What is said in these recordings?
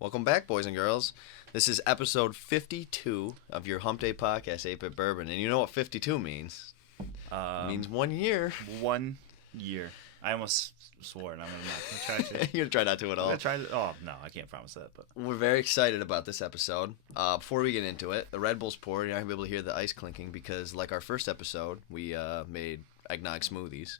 Welcome back, boys and girls. This is episode 52 of your Hump Day podcast, 8bit Bourbon. And you know what 52 means? It means 1 year. 1 year. I almost swore, and I'm not going to try to. You're going to try not to at all? I'm going to try to. Oh, no, I can't promise that. But we're very excited about this episode. Before we get into it, the Red Bull's poured. You're not going to be able to hear the ice clinking because, like our first episode, we made eggnog smoothies.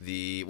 The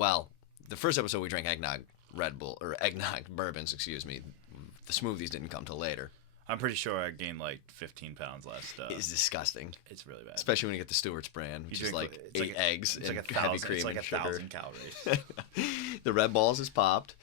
first episode we drank eggnog bourbons, excuse me. The smoothies didn't come till later. I'm pretty sure I gained like 15 pounds last. It's disgusting. It's really bad. Especially when you get the Stewart's brand, which is like 8 eggs and heavy cream and sugar. 1,000 calories. The Red Balls is popped.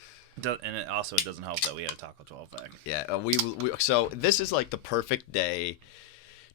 And it doesn't help that we had a Taco 12 pack. Yeah, so this is like the perfect day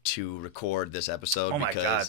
to record this episode. Oh my god.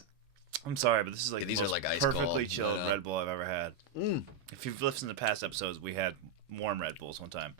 I'm sorry, but this is like these are like ice perfectly cold. chilled Red Bull I've ever had. Mm. If you've listened to past episodes, we had warm Red Bulls one time.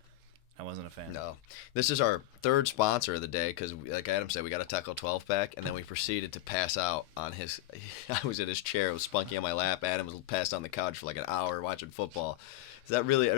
I wasn't a fan. No. This is our third sponsor of the day because, like Adam said, we got a Taco 12 pack, and then we proceeded to pass out on his... I was in his chair. It was Spunky on my lap. Adam was passed on the couch for like an hour watching football. Is that really...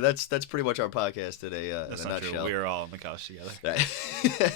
That's pretty much our podcast today That's in a not nutshell. true. We were all on the couch together.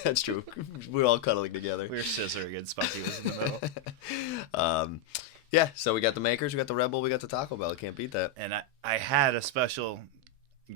That's true. We were all cuddling together. We were scissoring and Spunky was in the middle. Yeah, so we got the makers, we got the Red Bull, we got the Taco Bell. Can't beat that. And I had a special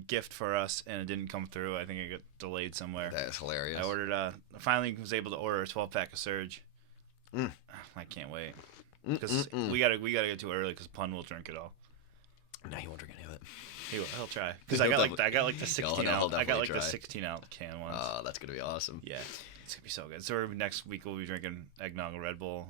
gift for us, and it didn't come through. I think it got delayed somewhere. That is hilarious. I ordered. Finally was able to order a 12-pack of Surge. I can't wait because we gotta get to it early because Pun will drink it all. No, he won't drink any of it. He'll try because I got like the 16 ounce. I got like the 16 ounce can once. Oh, that's gonna be awesome. Yeah, it's gonna be so good. So next week we'll be drinking eggnog and Red Bull,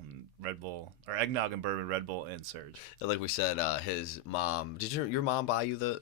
or eggnog and bourbon, Red Bull and Surge. Like we said, his mom. Did your mom buy you the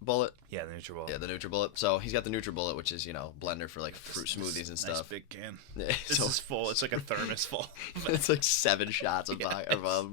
bullet? Yeah, the NutriBullet. Yeah, the NutriBullet. So he's got the NutriBullet, which is, blender for like fruit smoothies and stuff. Nice big can. Yeah, this is full. It's like a thermos full. It's like 7 shots of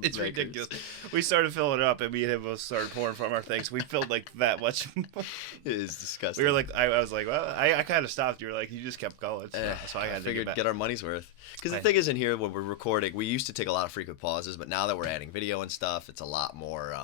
It's ridiculous. We started filling it up, and me and him both started pouring from our things. We filled like that much. It is disgusting. We were like, I was like, well, I kind of stopped. You were like, you just kept going. So I had figured to get our money's worth. Because the thing is, in here when we're recording, we used to take a lot of frequent pauses, but now that we're adding video and stuff, it's a lot more.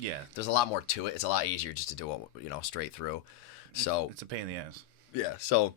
Yeah, there's a lot more to it. It's a lot easier just to do it, straight through. So it's a pain in the ass. Yeah. So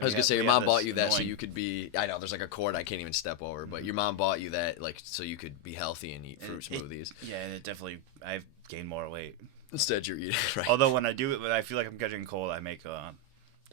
I was gonna say your mom bought you that annoying... so you could be. I know there's like a cord I can't even step over, but your mom bought you that so you could be healthy and eat fruit smoothies. Yeah, and it definitely. I've gained more weight. Instead, you're eating right. Although when I do it, when I feel like I'm catching cold, I make the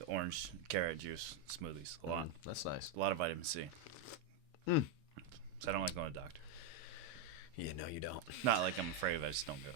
orange carrot juice smoothies a lot. That's nice. A lot of vitamin C. So I don't like going to the doctor. Yeah, no, you don't. Not like I'm afraid of it, I just don't go.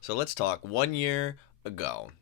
So let's talk 1 year ago.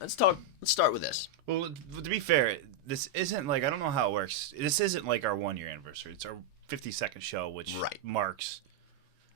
Let's start with this. Well, to be fair, this isn't like, I don't know how it works. This isn't like our 1 year anniversary. It's our 52nd show, which marks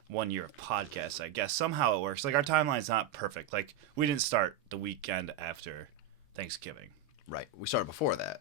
1 year of podcasts, I guess. Somehow it works. Like, our timeline's not perfect. Like, we didn't start the weekend after Thanksgiving. Right. We started before that.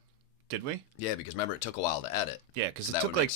Did we? Yeah, because remember, it took a while to edit. Yeah, because it took like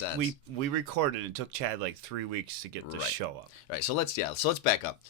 we recorded. It took Chad like 3 weeks to get the show up. Right. So let's back up.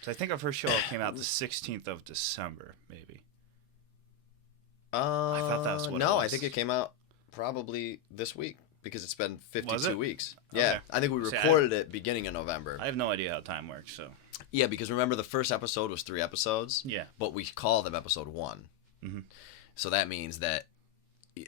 So I think our first show came out the 16th of December, maybe. I thought that was what. No, I think it came out probably this week because it's been 52 weeks. Yeah, okay. I think we recorded it beginning of November. I have no idea how time works. So. Yeah, because remember the first episode was 3 episodes. Yeah. But we call them episode 1. Mm-hmm. So that means that.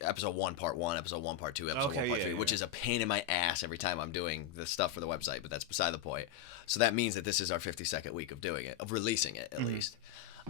Episode 1, part 1, episode 1, part 2, episode 1, part 3, which is a pain in my ass every time I'm doing the stuff for the website, but that's beside the point. So that means that this is our 52nd week of doing it, of releasing it at least.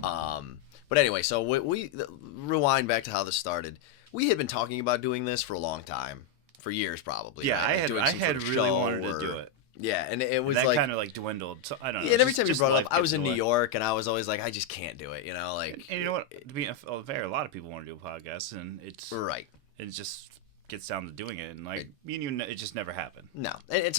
But anyway, so we rewind back to how this started. We had been talking about doing this for a long time, for years probably. Yeah, right? I had really wanted to do it. Yeah, and it was that like... kind of like dwindled. So, I don't know. Yeah, and every time you brought it up, I was in New York, and I was always like, I just can't do it, And you know what? To be fair, a lot of people want to do a podcast, and it's... Right. It's just... gets down to doing it, and like me and you, it just never happened. No, it's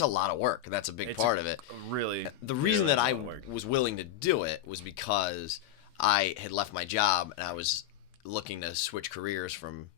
a lot of work. That's a big part of it. Really, the reason that I was willing to do it was because I had left my job and I was looking to switch careers from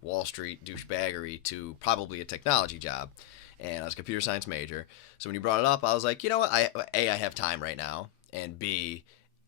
Wall Street douchebaggery to probably a technology job, and I was a computer science major. So when you brought it up, I was like, you know what? I have time right now, and B,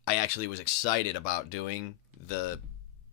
I actually was excited about doing the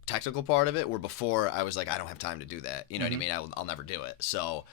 technical part of it, where before I was like, I don't have time to do that. You know what I mean? I'll never do it. So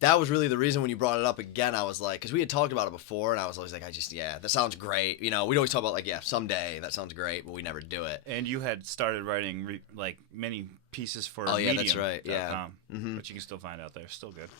that was really the reason when you brought it up again. I was like, because we had talked about it before, and I was always like, that sounds great. We'd always talk about like, someday that sounds great, but we never do it. And you had started writing like many pieces for Medium. That's right. Yeah. But you can still find out there. Still good.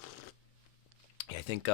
Yeah, I think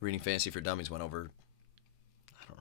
Reading Fantasy for Dummies went over.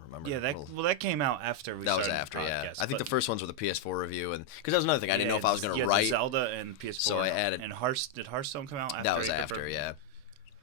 Remember. Yeah, that came out after we started. That was after, yeah. I think the first ones were the PS4 review, and because that was another thing, I didn't know if I was going to write Zelda and PS4. So I added. And did Hearthstone come out after? That was after, yeah.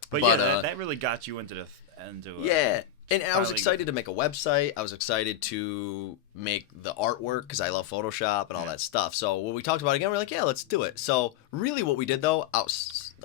But yeah, that really got you into yeah, and I was excited to make a website. I was excited to make the artwork because I love Photoshop and all that stuff. So when we talked about it again, we're like, yeah, let's do it. So really, what we did though,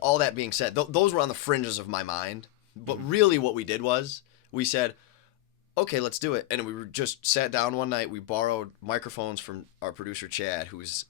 all that being said, those were on the fringes of my mind. But really, what we did was we said, okay, let's do it. And we just sat down one night. We borrowed microphones from our producer, Chad, who's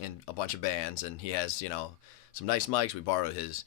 in a bunch of bands. And he has, some nice mics. We borrowed his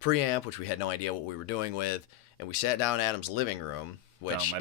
preamp, which we had no idea what we were doing with. And we sat down in Adam's living room, which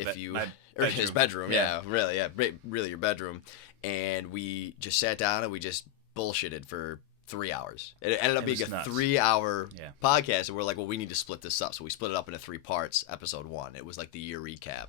his bedroom. Yeah, really. Yeah, really your bedroom. And we just sat down and we just bullshitted for 3 hours. It ended up being a 3-hour podcast, and we're like, well, we need to split this up. So we split it up into 3 parts. Episode 1, it was like the year recap.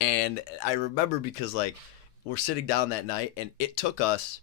And I remember because like we're sitting down that night, and it took us,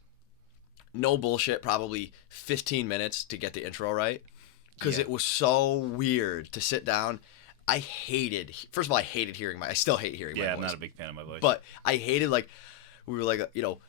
no bullshit, probably 15 minutes to get the intro right, because it was so weird to sit down. I still hate hearing my voice. Yeah, I'm not a big fan of my voice. But I hated like, we were like,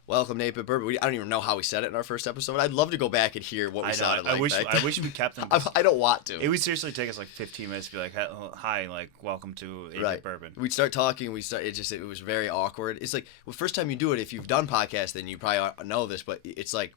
welcome to 8bit Bourbon. I don't even know how we said it in our first episode. I'd love to go back and hear what we sounded like. I wish we kept them. I don't want to. It would seriously take us like 15 minutes to be like, hi, like, welcome to 8bit Bourbon. We'd start talking, and it was very awkward. It's like, well, first time you do it, if you've done podcasts, then you probably know this, but it's like,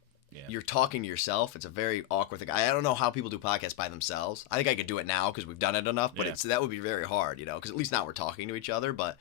you're talking to yourself. It's a very awkward thing. I don't know how people do podcasts by themselves. I think I could do it now because we've done it enough, but that would be very hard, because at least now we're talking to each other, but...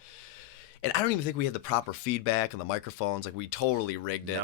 And I don't even think we had the proper feedback on the microphones. Like, we totally rigged it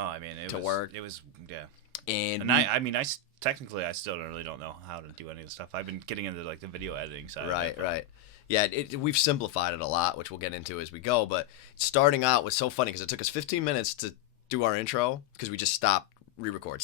to work. It was, yeah. And I technically, I still really don't know how to do any of the stuff. I've been getting into, like, the video editing side. Right. Yeah, we've simplified it a lot, which we'll get into as we go. But starting out was so funny because it took us 15 minutes to do our intro because we just stopped, re-record.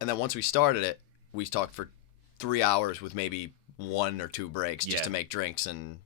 And then once we started it, we talked for 3 hours with maybe 1 or 2 breaks just to make drinks and,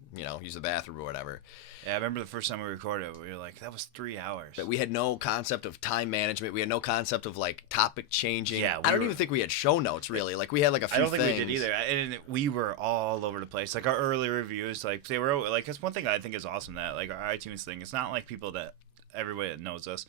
use the bathroom or whatever. Yeah, I remember the first time we recorded it, we were like, that was 3 hours. But we had no concept of time management. We had no concept of, like, topic changing. Yeah, I don't even think we had show notes, really. Like, we had, like, a few things. I don't think we did either. And we were all over the place. Like, our early reviews, like, they were, like, that's one thing I think is awesome that, like, our iTunes thing, it's not like people that, everybody that knows us,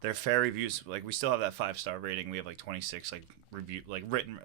they're fair reviews. Like, we still have that 5-star rating. We have, like, 26, like, written,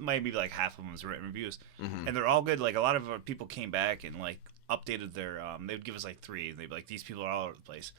maybe, like, half of them is written reviews. Mm-hmm. And they're all good. Like, a lot of our people came back and, like, updated their they would give us like 3 and they'd be like, these people are all over the place,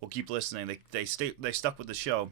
we'll keep listening. They stuck with the show.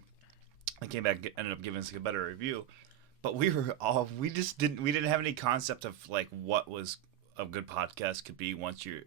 They came back, ended up giving us a better review, but we didn't have any concept of like what was a good podcast could be once you're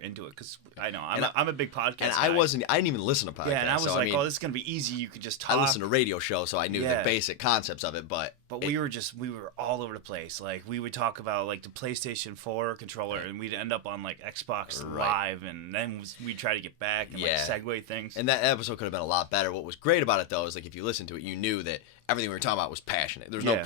into it, because I know I'm a big podcast and guy. I didn't even listen to podcasts. Yeah, and I was oh, this is gonna be easy. You could just talk. I listened to radio shows, so I knew the basic concepts of it. But we were all over the place. Like, we would talk about like the PlayStation 4 controller, and we'd end up on like Xbox Live, and then we'd try to get back and like segue things. And that episode could have been a lot better. What was great about it though is like if you listened to it, you knew that everything we were talking about was passionate. There's no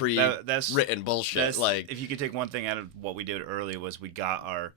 written bullshit. Like, if you could take one thing out of what we did earlier, was we got our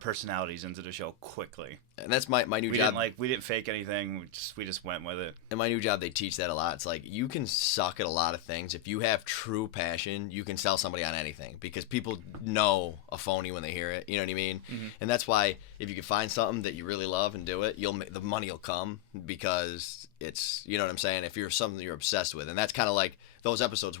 personalities into the show quickly, and that's my new job. We didn't fake anything. We just went with it. In my new job, they teach that a lot. It's like, you can suck at a lot of things. If you have true passion, you can sell somebody on anything, because people know a phony when they hear it. You know what I mean? Mm-hmm. And that's why if you can find something that you really love and do it, the money will come, because it's, you know what I'm saying? If you're something that you're obsessed with, and that's kind of like those episodes.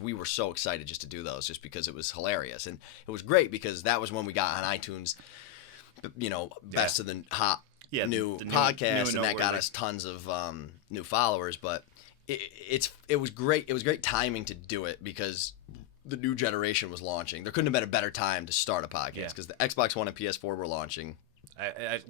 We were so excited just to do those, just because it was hilarious, and it was great because that was when we got on iTunes. Best of the hot new podcasts, and that got us tons of new followers. But it was great. It was great timing to do it because the new generation was launching. There couldn't have been a better time to start a podcast because the Xbox One and PS4 were launching. I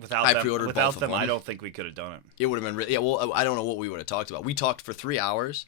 pre-ordered both of them. I don't think we could have done it. It would have been really, well, I don't know what we would have talked about. We talked for 3 hours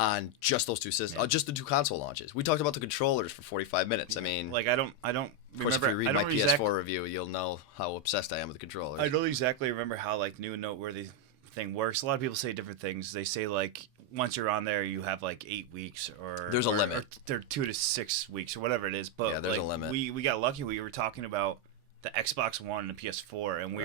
on just those two systems, just the two console launches. We talked about the controllers for 45 minutes. I mean, like I don't of course, remember. If you read my PS4 review, you'll know how obsessed I am with the controllers. I don't exactly remember how like new and noteworthy thing works. A lot of people say different things. They say like once you're on there, you have like 8 weeks, or there's a limit. Or they're 2 to 6 weeks, or whatever it is. But yeah, there's a limit. We got lucky. We were talking about the Xbox One and the PS4, and we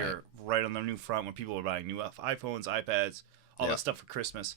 were right on the new front when people were buying new iPhones, iPads, all that stuff for Christmas.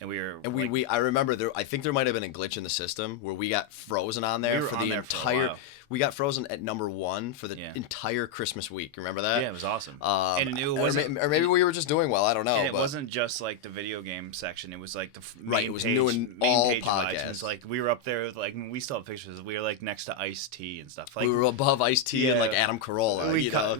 And we I remember I think there might have been a glitch in the system where we got frozen on there for the entire. We got frozen at number 1 for the entire Christmas week. Remember that? Yeah, it was awesome. And it wasn't, or maybe we were just doing well. I don't know. And it wasn't just like the video game section. It was like the it was new in all podcasts. It's like we were up there with like we still have pictures. We were like next to Ice-T and stuff. Like we were above Ice-T and like Adam Carolla.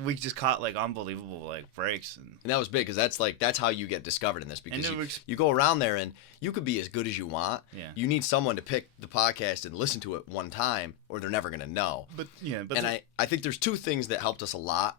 We just caught like unbelievable like breaks. And that was big because that's how you get discovered in this because you go around there and you could be as good as you want. Yeah. You need someone to pick the podcast and listen to it one time, or they're never gonna know. I think there's 2 things that helped us a lot.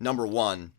Number 1,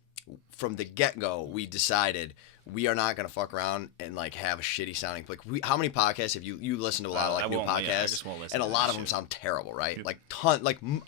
from the get-go, we decided we are not gonna fuck around and like have a shitty sounding. Like how many podcasts have you listen to a lot of like new podcasts? Yeah, I just won't listen and a lot of them sound terrible, right? Like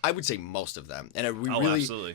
I would say most of them. And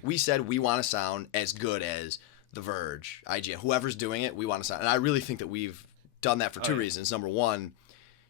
we said we want to sound as good as The Verge, IGN, whoever's doing it. We want to sound, and I really think that we've done that for 2 reasons. Number 1,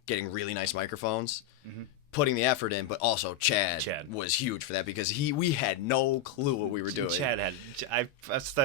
getting really nice microphones. Mm-hmm. Putting the effort in, but also Chad was huge for that because we had no clue what we were doing. I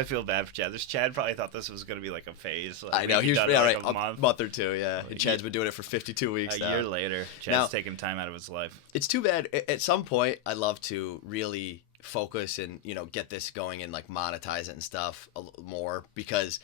feel bad for Chad. Chad probably thought this was going to be like a phase. Like, I know he was like a month or 2, and Chad's been doing it for 52 weeks. A year later, Chad's taking time out of his life. It's too bad. At some point, I'd love to really focus and get this going and like monetize it and stuff a little more because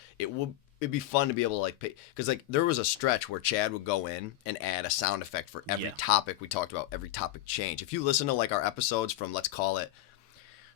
it'd be fun to be able to like pay, because like there was a stretch where Chad would go in and add a sound effect for every topic we talked about, every topic change. If you listen to like our episodes from, let's call it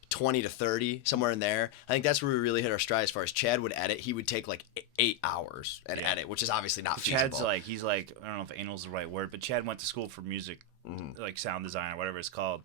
20 to 30, somewhere in there, I think that's where we really hit our stride as far as Chad would edit. He would take like 8 hours and edit, which is obviously not feasible. Chad's like, he's like, I don't know if anal's the right word, but Chad went to school for music, like sound design or whatever it's called,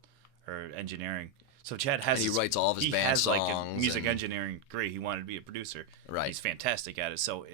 or engineering. So Chad has. And he writes all of his band songs. He has like a music engineering degree. He wanted to be a producer. Right. He's fantastic at it. So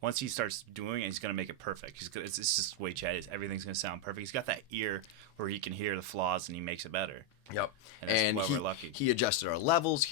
once he starts doing it, he's gonna make it perfect. It's just the way Chad is. Everything's gonna sound perfect. He's got that ear where he can hear the flaws and he makes it better. Yep. And that's why we're lucky. He adjusted our levels.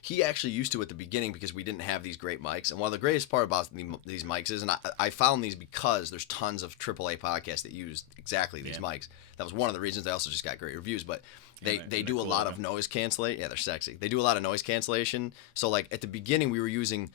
He actually used to at the beginning because we didn't have these great mics. And one of the greatest part about these mics is, and I found these because there's tons of AAA podcasts that use exactly these mics. That was one of the reasons. They also just got great reviews, but. They do a lot of noise cancellation. Yeah, they're sexy. They do a lot of noise cancellation. So, like, at the beginning, we were using...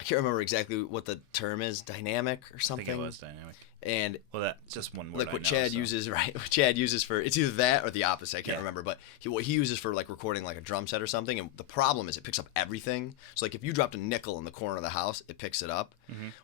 I can't remember exactly what the term is. Dynamic or something? I think it was dynamic. And... Well, that's just one word. Like what Chad uses, right? What Chad uses for... It's either that or the opposite. I can't remember. But what he uses for, like, recording, like, a drum set or something. And the problem is it picks up everything. So, like, if you dropped a nickel in the corner of the house, it picks it up,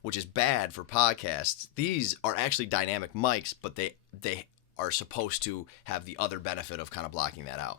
which is bad for podcasts. These are actually dynamic mics, but they are supposed to have the other benefit of kind of blocking that out.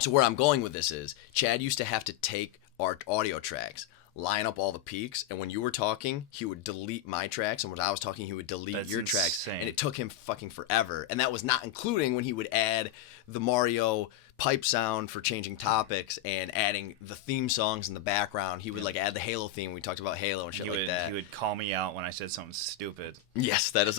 So where I'm going with this is Chad used to have to take our audio tracks, line up all the peaks, and when you were talking, he would delete my tracks, and when I was talking, he would delete your tracks, and it took him fucking forever. And that was not including when he would add the Mario pipe sound for changing topics and adding the theme songs in the background. He would like add the Halo theme. We talked about Halo and shit like that. He would call me out when I said something stupid. Yes, that is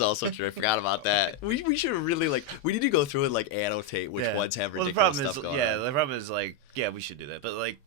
also true. I forgot about that. We should have really we need to go through and like annotate which ones have ridiculous stuff going on. Yeah, the problem is like, we should do that. But like,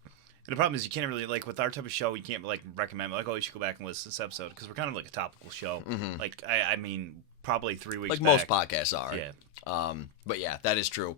the problem is you can't really, like, with our type of show, we can't like recommend like, oh, you should go back and listen to this episode because we're kind of like a topical show. Like, I mean, probably 3 weeks like back. most podcasts are. Yeah. But yeah, that is true.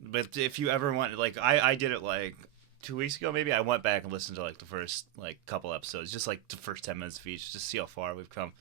But if you ever want, like, I did it like 2 weeks ago, maybe. I went back and listened to like the first like couple episodes, just like the first 10 minutes of each, just to see how far we've come.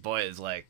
Boy, it's like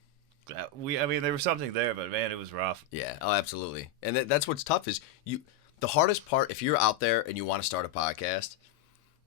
I mean, there was something there, but man, it was rough. Yeah, oh, absolutely. And that's what's tough is the hardest part. If you're out there and you want to start a podcast,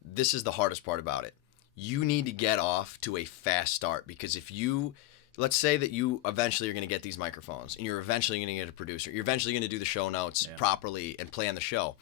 this is the hardest part about it. You need to get off to a fast start because if you let's say that you eventually are going to get these microphones and you're eventually going to get a producer. You're eventually going to do the show notes properly and plan the show.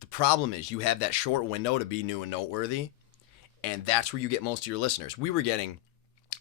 The problem is you have that short window to be new and noteworthy, and that's where you get most of your listeners. We were getting,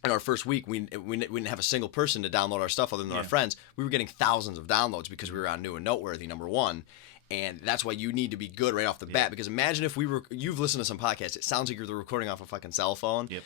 in our first week, we didn't have a single person to download our stuff other than our friends. We were getting thousands of downloads because we were on New and Noteworthy, #1. And that's why you need to be good right off the bat. Because imagine if you've listened to some podcasts, it sounds like you're recording off a fucking cell phone. Yep.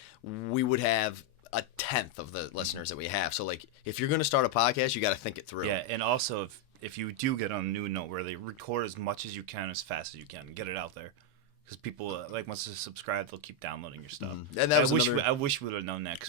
We would have a tenth of the listeners that we have. So, like, if you're going to start a podcast, you got to think it through. Yeah, and also, if you do get on New and Noteworthy, record as much as you can, as fast as you can. Get it out there. Because people, once they subscribe, they'll keep downloading your stuff. Mm-hmm. And I wish we would have known that.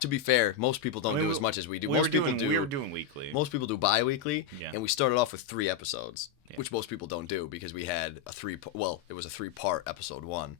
To be fair, most people don't do as much as we do. We were doing weekly. Most people do bi-weekly, and we started off with 3 episodes, which most people don't do because we had it was a 3-part episode 1.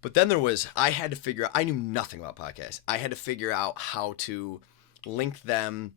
But then I had to figure out, I knew nothing about podcasts. I had to figure out how to link them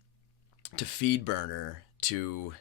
to FeedBurner to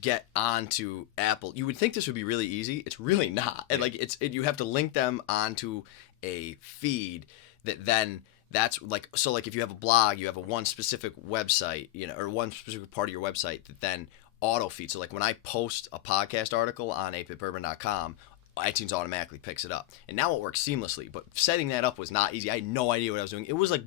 get onto Apple. You would think this would be really easy. It's really not. And you have to link them onto a feed that then that's like, so like if you have a blog, you have one specific website, or one specific part of your website that then auto feeds. So like when I post a podcast article on 8bitbourbon.com, iTunes automatically picks it up. And now it works seamlessly, but setting that up was not easy. I had no idea what I was doing. It was like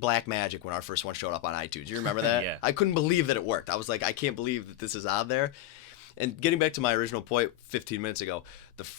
black magic when our first one showed up on iTunes. You remember that? Yeah. I couldn't believe that it worked. I was like, I can't believe that this is on there. And getting back to my original point 15 minutes ago,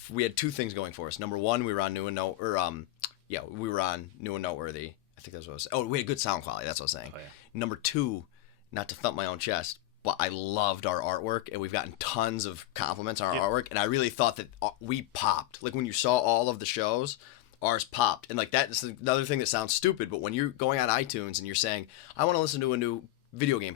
we had 2 things going for us. Number 1, we were on New and Noteworthy. I think that's what I was saying. Oh, we had good sound quality. That's what I was saying. Oh, yeah. Number 2, not to thump my own chest, but I loved our artwork, and we've gotten tons of compliments on our artwork, and I really thought that we popped. Like when you saw all of the shows, ours popped. And like that's another thing that sounds stupid, but when you're going on iTunes and you're saying, I want to listen to a new video game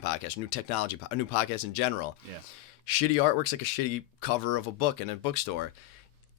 podcast, a new technology, a new podcast in general. Yeah. Shitty artwork's like a shitty cover of a book in a bookstore.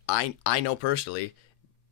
I know personally,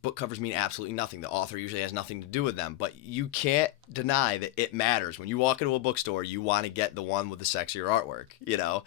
book covers mean absolutely nothing. The author usually has nothing to do with them, but you can't deny that it matters. When you walk into a bookstore, you want to get the one with the sexier artwork, Yeah.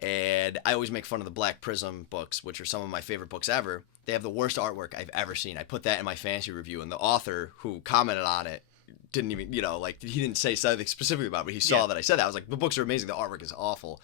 And I always make fun of the Black Prism books, which are some of my favorite books ever. They have the worst artwork I've ever seen. I put that in my fantasy review, and the author who commented on it didn't even, he didn't say something specifically about it, but he saw that I said that. I was like, the books are amazing. The artwork is awful.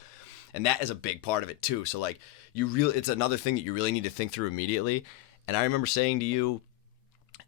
And that is a big part of it too. So like it's another thing that you really need to think through immediately. And I remember saying to you,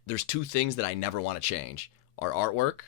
there's 2 things that I never want to change: our artwork,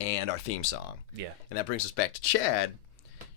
and our theme song. Yeah. And that brings us back to Chad.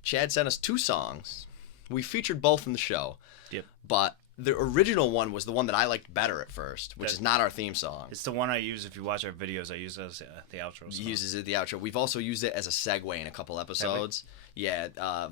Chad sent us 2 songs. We featured both in the show. Yep. But the original one was the one that I liked better at first, which is not our theme song. It's the one I use if you watch our videos. I use it as the outro song. He uses it as the outro. We've also used it as a segue in a couple episodes. Yeah, I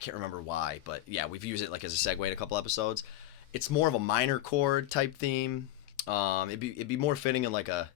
can't remember why, but yeah, we've used it like as a segue in a couple episodes. It's more of a minor chord type theme. It'd be more fitting in like I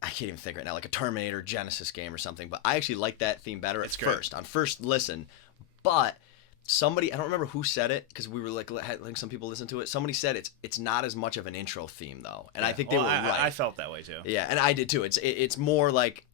can't even think right now, like a Terminator Genesis game or something. But I actually like that theme better on first listen. But somebody, I don't remember who said it, because we were like some people listen to it. Somebody said it's not as much of an intro theme though, and I think they were right. I felt that way too. Yeah, and I did too. It's more like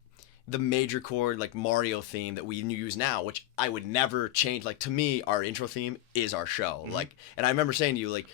the major chord, like Mario theme that we use now, which I would never change. Like to me, our intro theme is our show. Mm-hmm. Like, and I remember saying to you, like,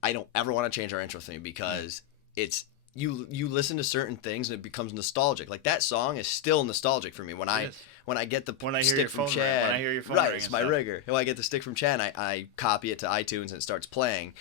I don't ever want to change our intro theme because it's you listen to certain things and it becomes nostalgic. Like that song is still nostalgic for me when I get the stick from Chad. When I hear your phone right, it's my rigger. When I get the stick from Chad, I copy it to iTunes and it starts playing.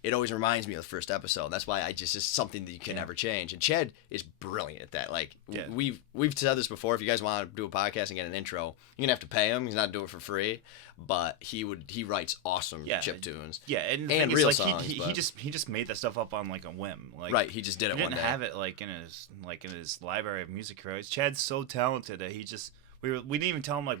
It always reminds me of the first episode. That's why it's something that you can never change. And Chad is brilliant at that. Like we've said this before. If you guys want to do a podcast and get an intro, you're gonna have to pay him. He's not doing it for free, but he wich awesome chip tunes. Yeah, and real like songs. He just made that stuff up on like a whim. Like right, he just did it one day. He didn't have it like in his library of music credits. Chad's so talented that he just. We didn't even tell him like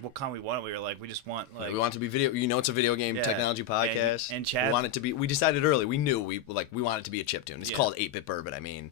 what kind we wanted. We were like, we just want like we want it to be video. It's a video game technology podcast. And Chad, we want it to be. We decided early. We knew we want it to be a chip tune. It's called 8-bit Bourbon. I mean,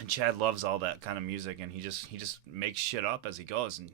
and Chad loves all that kind of music, and he just makes shit up as he goes. And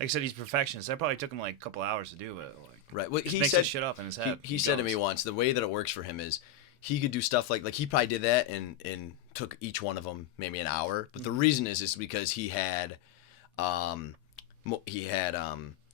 like I said, he's perfectionist. That probably took him like a couple hours to do, but like right. Well, he makes said his shit up in his head. He said to me once, the way that it works for him is he could do stuff like he probably did that and took each one of them maybe an hour. But the reason is because he had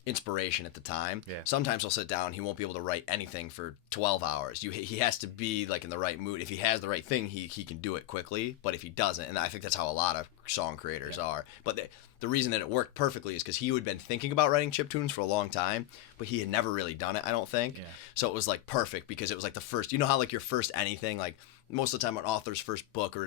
inspiration at the time. Yeah. Sometimes he'll sit down, he won't be able to write anything for 12 hours. He has to be like in the right mood. If he has the right thing, he can do it quickly. But if he doesn't, and I think that's how a lot of song creators are. But the reason that it worked perfectly is because he had been thinking about writing chiptunes for a long time, but he had never really done it, I don't think. Yeah. So it was like perfect because it was like the first, you know how like your first anything, like most of the time an author's first book or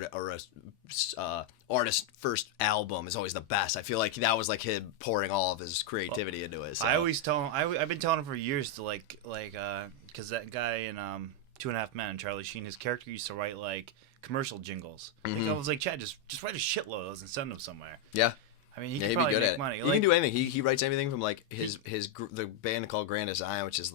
a artist's first album is always the best. I feel like that was like him pouring all of his creativity into it. So. I always tell him, I've been telling him for years to because that guy in 2.5 Men, Charlie Sheen, his character used to write like commercial jingles. Like, I was like, Chad, just write a shitload of those and send them somewhere. Yeah. I mean, he could probably make money. He can do anything. He writes anything from like the band called Grand Design, which is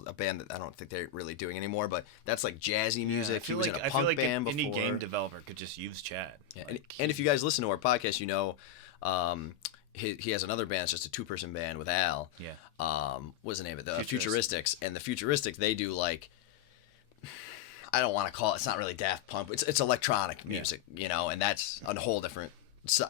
a band that I don't think they're really doing anymore, but that's like jazzy music. He was in a punk band before. Any game developer could just use Chad. Yeah. And if you guys listen to our podcast, you know, he has another band. It's just a 2-person band with Al. Yeah. What's the name of it? The Futuristics. And the Futuristics, they do like, I don't want to call it. It's not really Daft Punk. It's electronic music, you know, and that's a whole different,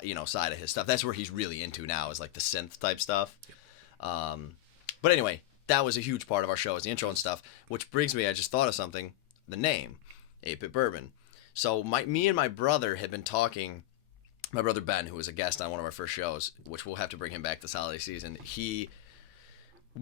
you know, side of his stuff. That's where he's really into now, is like the synth type stuff. But anyway, that was a huge part of our show, is the intro and stuff. Which brings me, I just thought of something. The name, 8-bit Bourbon. So me and my brother had been talking. My brother Ben, who was a guest on one of our first shows, which we'll have to bring him back this holiday season. Me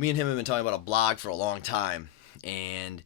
and him have been talking about a blog for a long time, and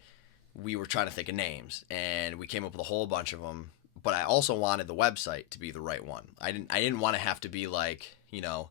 we were trying to think of names, and we came up with a whole bunch of them. But I also wanted the website to be the right one. I didn't want to have to be like, you know,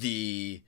the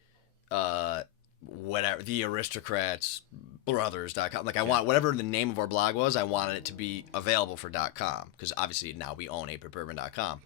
whatever, the Aristocrats Brothers.com. Like I want whatever the name of our blog was, I wanted it to be available for .com, because obviously now we own 8bitbourbon.com.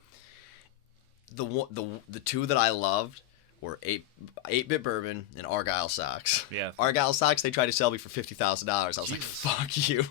The two that I loved were 8-bit Bourbon and Argyle Socks. Yeah. Argyle Socks, they tried to sell me for $50,000. I was like, fuck you.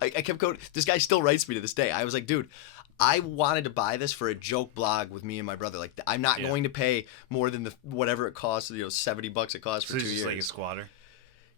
I kept going. This guy still writes me to this day. I was like, dude, I wanted to buy this for a joke blog with me and my brother. Like, I'm not going to pay more than whatever it costs, you know, $70 it costs for 2 years. He's like a squatter?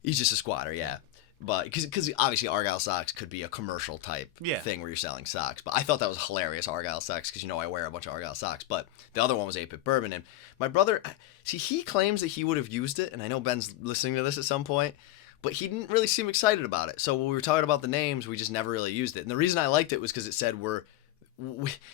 He's just a squatter, yeah. But because obviously Argyle Socks could be a commercial type thing where you're selling socks. But I thought that was hilarious, Argyle Socks, because, you know, I wear a bunch of Argyle socks. But the other one was 8-bit Bourbon. And my brother, see, he claims that he would have used it. And I know Ben's listening to this at some point. But he didn't really seem excited about it. So when we were talking about the names, we just never really used it. And the reason I liked it was because it said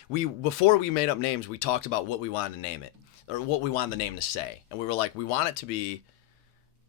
we before we made up names, we talked about what we wanted to name it. Or what we wanted the name to say. And we were like, we want it to be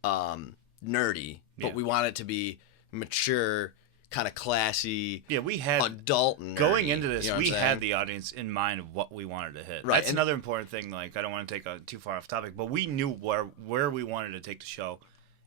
nerdy. But we want it to be mature, kind of classy. Yeah, we had adult nerdy, going into this. You know we had the audience in mind of what we wanted to hit. Right, that's another important thing. Like, I don't want to take too far off topic, but we knew where we wanted to take the show,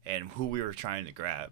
and who we were trying to grab.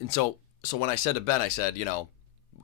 And so when I said to Ben, I said, you know,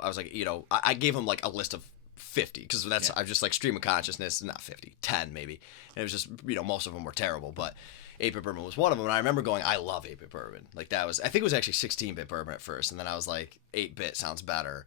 I was like, you know, I gave him like a list of 50, because that's I was just like stream of consciousness, not 50, 10 maybe, and it was just, you know, most of them were terrible, but 8-bit Bourbon was one of them, and I remember going, I love 8-bit Bourbon. Like, that was, I think it was actually 16-bit Bourbon at first, and then I was like, 8-bit sounds better.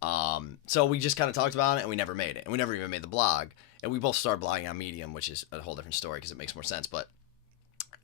So we just kind of talked about it, and we never made it, and we never even made the blog, and we both started blogging on Medium, which is a whole different story because it makes more sense. But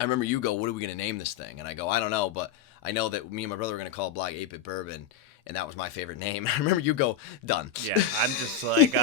I remember you go, what are we going to name this thing? And I go, I don't know, but I know that me and my brother were going to call a blog 8-bit Bourbon, and that was my favorite name. I remember you go, done. Yeah, I'm just like,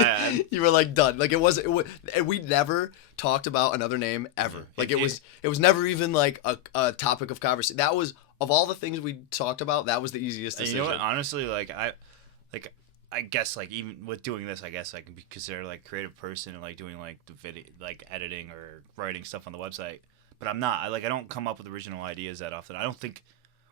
you were like, done. Like, it was, and we never talked about another name ever. Like, it was never even like a topic of conversation. That was, of all the things we talked about, that was the easiest decision. You know what? Honestly, I guess, like, even with doing this, I guess I can be considered like a creative person and like doing like the video, like editing or writing stuff on the website. But I'm not. I don't come up with original ideas that often. I don't think.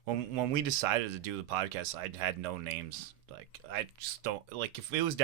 When we decided to do the podcast, I had no names. Like, I just don't, like, if it was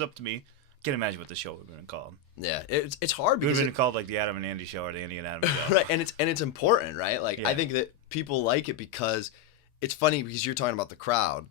up to me, I can't imagine what the show would have been called. Yeah, it's hard because it would have been called like the Adam and Andy Show or the Andy and Adam Show. Right, and it's important, right? Like, I think that people like it because it's funny, because you're talking about the crowd,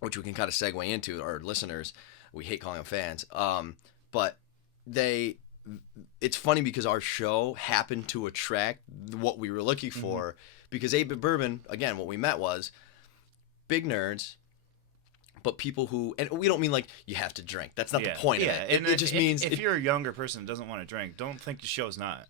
which we can kind of segue into. Our listeners, we hate calling them fans, but it's funny because our show happened to attract what we were looking for. Mm-hmm. Because 8-bit Bourbon, again, what we meant was big nerds, but people who, and we don't mean like you have to drink. That's not the point of it. It just means if you're a younger person that doesn't want to drink, don't think the show's not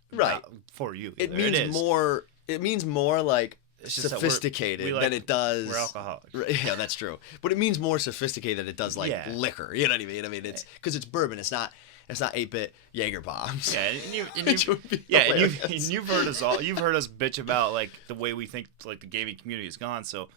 for you. It means more. It means more like sophisticated than it does. We're alcoholics. Yeah, that's true. But it means more sophisticated than it does like liquor. You know what I mean? I mean, it's because it's bourbon. It's not 8-bit Jaeger bombs. Yeah, and you've heard us all. You've heard us bitch about like the way we think like the gaming community has gone. So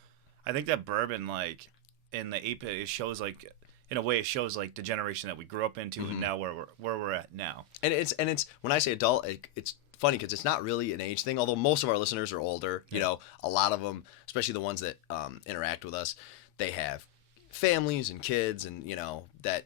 I think that bourbon, like in the 8-bit, it shows like, in a way, it shows like the generation that we grew up into, and now where we're at now. And it's when I say adult, it's funny because it's not really an age thing, although most of our listeners are older. You know, a lot of them, especially the ones that interact with us, they have families and kids, and you know that,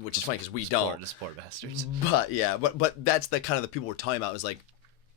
which is funny because we don't. The sport bastards. But yeah, but that's the kind of the people we're talking about. Is like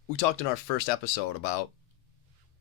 we talked in our first episode about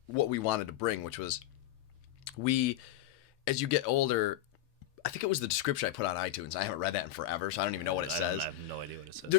what we wanted to bring, which was as you get older. I think it was the description I put on iTunes. I haven't read that in forever, so I don't even know what it says. I have no idea what it says.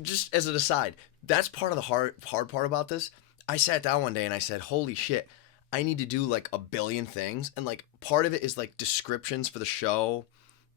Just as an aside, that's part of the hard part about this. I sat down one day and I said, holy shit, I need to do like a billion things. And like part of it is like descriptions for the show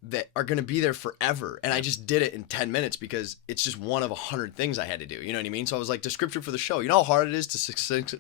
that are going to be there forever. And I just did it in 10 minutes because it's just one of 100 things I had to do. You know what I mean? So I was like, description for the show. You know how hard it is to succinctly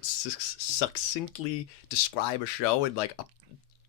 describe a show in like a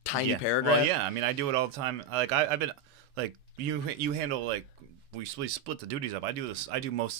tiny paragraph? Well, yeah. I mean, I do it all the time. Like I've been like you handle like we split the duties up. I do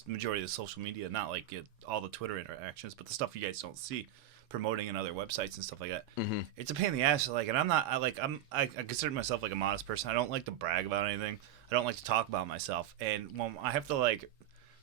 majority of the social media, not like all the Twitter interactions, but the stuff you guys don't see, promoting in other websites and stuff like that. Mm-hmm. It's a pain in the ass. Like, and I consider myself like a modest person. I don't like to brag about anything. I don't like to talk about myself. And when I have to like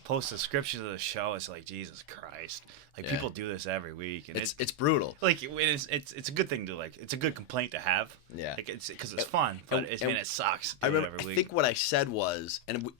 post descriptions of the show, it's like, Jesus Christ. Like people do this every week, and it's brutal. Like it's a good thing to like. It's a good complaint to have. Yeah. Like it's because it's fun, but it sucks. I think what I said was, and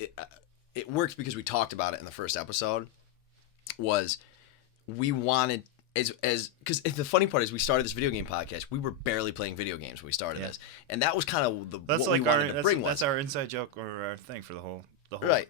it worked because we talked about it in the first episode. Was we wanted as because the funny part is we started this video game podcast. We were barely playing video games when we started this, and that was kind of what we wanted to bring. That's our inside joke or our thing for the whole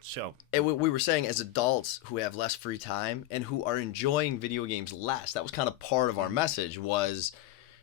show. And we were saying as adults who have less free time and who are enjoying video games less, that was kind of part of our message was,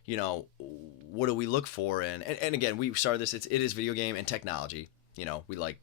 you know, what do we look for in? And again, we started this, it is video game and technology. You know, we like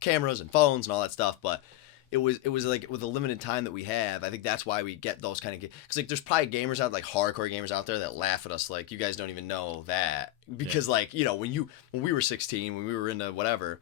cameras and phones and all that stuff, but it was like with the limited time that we have, I think that's why we get those kind of games. Because like there's probably gamers out, like hardcore gamers out there that laugh at us like, you guys don't even know that. Because like, you know, when we were 16, when we were into whatever,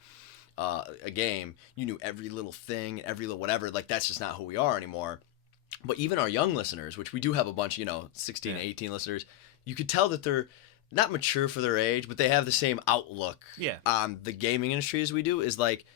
a game, you knew every little thing, every little whatever. Like that's just not who we are anymore. But even our young listeners, which we do have a bunch, you know, 16, 18 listeners, you could tell that they're not mature for their age, but they have the same outlook on the gaming industry as we do. Is like,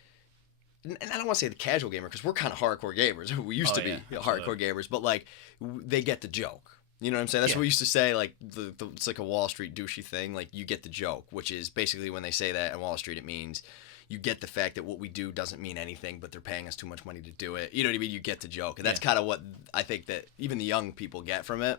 and I don't want to say the casual gamer because we're kind of hardcore gamers. We used to be hardcore gamers, but like they get the joke. You know what I'm saying? That's what we used to say. Like it's like a Wall Street douchey thing. Like you get the joke, which is basically when they say that on Wall Street, it means you get the fact that what we do doesn't mean anything, but they're paying us too much money to do it. You know what I mean? You get the joke. And that's kind of what I think that even the young people get from it.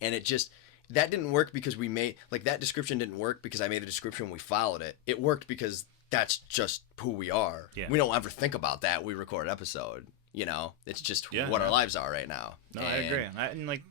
And it just, that didn't work because we made, like that description didn't work because I made a description when we followed it. It worked because that's just who we are. Yeah. We don't ever think about that. We record an episode, you know? It's just what our lives are right now. No, I agree. And like,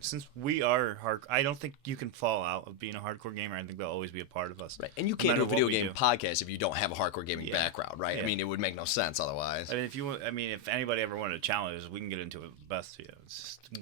since we are I don't think you can fall out of being a hardcore gamer. I think they'll always be a part of us. Right. And you can't do a video game podcast if you don't have a hardcore gaming background, right? Yeah. I mean, it would make no sense otherwise. I mean, if anybody ever wanted to challenge us, we can get into it best.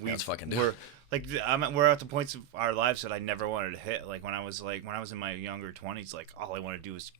Let's fucking do it. Like we're at the points of our lives that I never wanted to hit. Like when I was in my younger 20s, like all I wanted to do was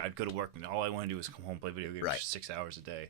I'd go to work and all I want to do was come home and play video games for 6 hours a day.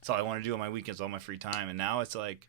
That's all I want to do on my weekends, all my free time. And now it's like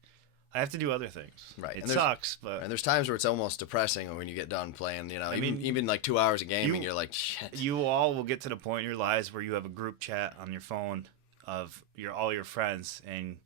I have to do other things. Right. It sucks, but... And there's times where it's almost depressing when you get done playing, you know, even like 2 hours of gaming, you're like, shit. You all will get to the point in your lives where you have a group chat on your phone of all your friends, and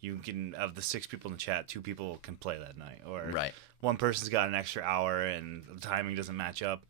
you can, of the 6 people in the chat, 2 people can play that night. Or one person's got an extra hour and the timing doesn't match up.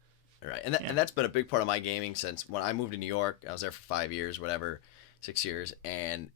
Right. And that's been a big part of my gaming since when I moved to New York. I was there for 5 years, whatever, 6 years, and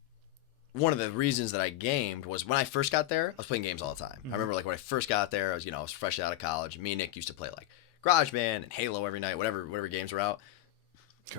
one of the reasons that I gamed was when I first got there, I was playing games all the time. Mm-hmm. I remember like when I first got there, I was fresh out of college. Me and Nick used to play like GarageBand and Halo every night, whatever games were out.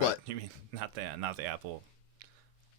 But you mean not the Apple?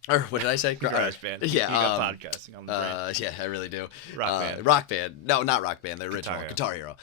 Or what did I say? GarageBand. Yeah, you got podcasting on the brain. Yeah, I really do. Rock Band. No, not Rock Band. The original Guitar Hero.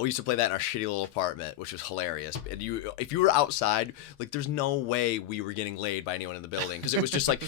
We used to play that in our shitty little apartment, which was hilarious. And if you were outside, like there's no way we were getting laid by anyone in the building because it was just like,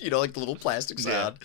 you know, like the little plastic sound,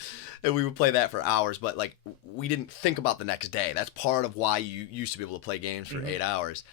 and we would play that for hours. But like we didn't think about the next day. That's part of why you used to be able to play games for 8 hours.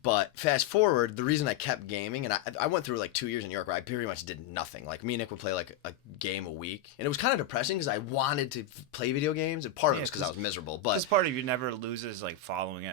But fast forward, the reason I kept gaming, and I went through like 2 years in New York where I pretty much did nothing. Like me and Nick would play like a game a week, and it was kind of depressing because I wanted to play video games, and part of it was because I was miserable. But this part of you never loses like following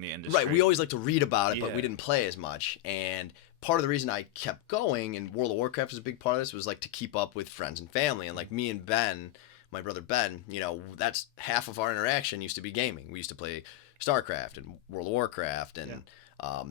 the industry. Right, we always like to read about it, but we didn't play as much. And part of the reason I kept going, and World of Warcraft was a big part of this, was like to keep up with friends and family. And like me and Ben, my brother Ben, you know, that's half of our interaction used to be gaming. We used to play StarCraft and World of Warcraft, and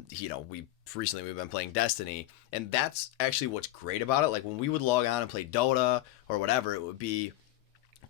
you know, we've been playing Destiny, and that's actually what's great about it. Like when we would log on and play Dota or whatever, it would be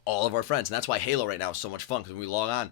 all of our friends, and that's why Halo right now is so much fun, because when we log on,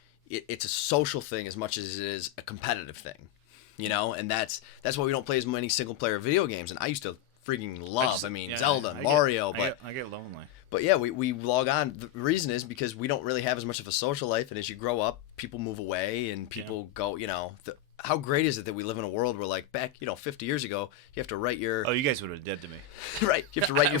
it's a social thing as much as it is a competitive thing, you know, and that's why we don't play as many single player video games. And I used to freaking love, Zelda, Mario, but I get lonely. But yeah, we log on. The reason is because we don't really have as much of a social life, and as you grow up, people move away, and people go, you know. How great is it that we live in a world where, like, back, 50 years ago, you have to write your... Oh, you guys would have been dead to me. Right. You have to write your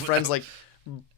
friends, like,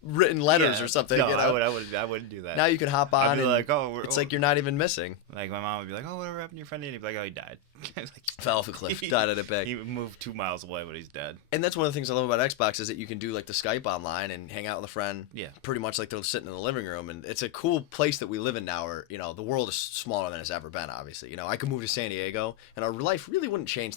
written letters or something. No, you know? I wouldn't do that. Now you can hop on, I'd be and like, it's like you're not even missing. Like, my mom would be like, oh, whatever happened to your friend? And he'd be like, oh, he died. Like, fell off a cliff, died at a bag. He moved 2 miles away, but he's dead. And that's one of the things I love about Xbox, is that you can do, like, the Skype online and hang out with a friend. Yeah. Pretty much like they're sitting in the living room. And it's a cool place that we live in now, where, the world is smaller than it's ever been, obviously. I could move to San Diego, and our life really wouldn't change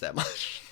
that much.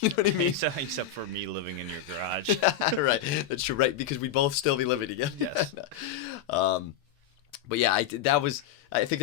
You know what I mean? Except for me living in your garage. Right. That's true, right? Because we'd both still be living together. Yes. But yeah, I think that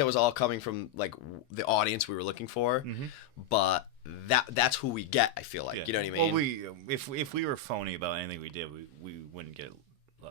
was all coming from, like, the audience we were looking for. Mm-hmm. But that's who we get, I feel like. Yeah. You know what I mean? Well, if we were phony about anything we did, we wouldn't get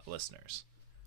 listeners.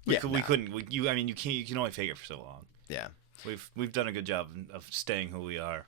We couldn't. You can only fake it for so long. Yeah. We've done a good job of staying who we are.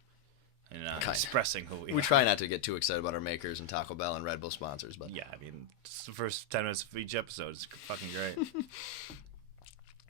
And expressing who we are. We try not to get too excited about our makers and Taco Bell and Red Bull sponsors, but yeah, it's the first 10 minutes of each episode. It's fucking great.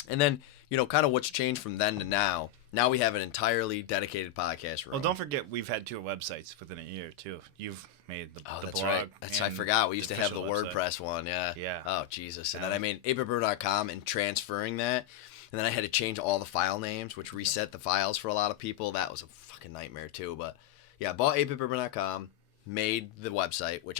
And then, kind of what's changed from then to now. Now we have an entirely dedicated podcast room. Well, don't forget, we've had 2 websites within a year, too. You've made the that's blog. Right. I forgot. We used to have the WordPress one, yeah. Yeah. Oh, Jesus. And then I made 8bitbourbon.com, and transferring that. And then I had to change all the file names, which reset the files for a lot of people. That was a fucking nightmare, too. But, yeah, I bought 8bitbourbon.com, made the website, which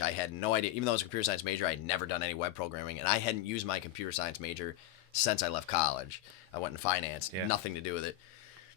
I had no idea. Even though I was a computer science major, I had never done any web programming. And I hadn't used my computer science major since I left college. I went in finance. Yeah. Nothing to do with it.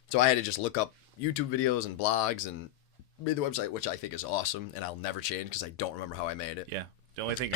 So I had to just look up YouTube videos and blogs and made the website, which I think is awesome. And I'll never change because I don't remember how I made it. Yeah. The only thing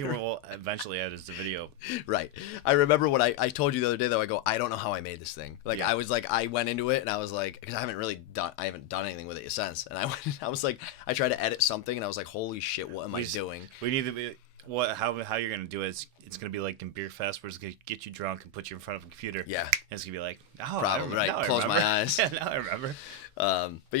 we'll eventually add is the video. Right. I remember what I told you the other day, though. I don't know how I made this thing. Like, yeah. I went into it, and I was like, because I haven't done anything with it since. And I was like, I tried to edit something, and I was like, holy shit, what am I doing? We need to be, how you're going to do it is, it's going to be like in Beer Fest, where it's going to get you drunk and put you in front of a computer. Yeah. And it's going to be like, oh, probably, right. Close my eyes. Yeah, now I remember. But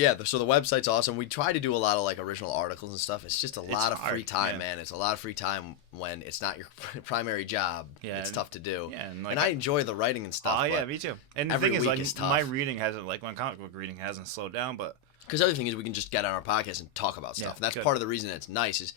yeah, so the website's awesome. We try to do a lot of, like, original articles and stuff. It's just a lot of free time, man. It's a lot of free time when it's not your primary job. Yeah, it's tough to do. Yeah, and I enjoy the writing and stuff. Oh yeah, me too. And the thing is, like, my reading hasn't, like, my comic book reading hasn't slowed down, but because the other thing is, we can just get on our podcast and talk about stuff. And that's part of the reason it's nice is,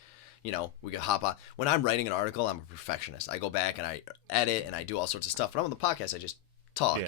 we can hop on. When I'm writing an article, I'm a perfectionist. I go back and I edit and I do all sorts of stuff. But on the podcast, I just talk,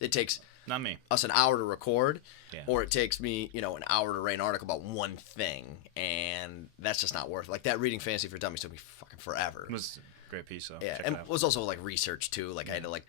it takes not me us an hour to record, or it takes me an hour to write an article about one thing, and that's just not worth it. Like that Reading Fantasy for Dummies took me fucking forever. It was a great piece, so and it was also like research too. Like I had to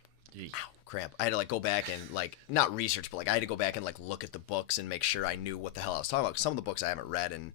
cramp. I had to like go back and like not research, but like I had to go back and like look at the books and make sure I knew what the hell I was talking about. 'Cause some of the books I haven't read in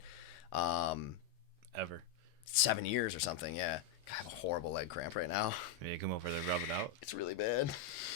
ever 7 years or something. Yeah. I have a horrible leg cramp right now. Yeah, you come over there, rub it out. It's really bad.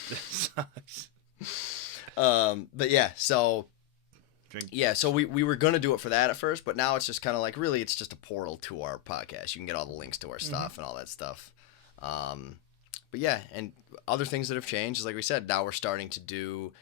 It sucks. But yeah, so drink. Yeah, so we were gonna do it for that at first, but now it's just kind of like really it's just a portal to our podcast. You can get all the links to our stuff and all that stuff. But yeah, and other things that have changed is like we said, now we're starting to do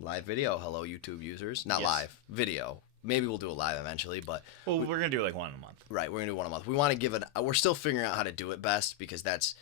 live video. Hello, YouTube users. Not live video. Maybe we'll do a live eventually, but we're gonna do like one a month. Right, we're gonna do one a month. We want to give it. We're still figuring out how to do it best because that's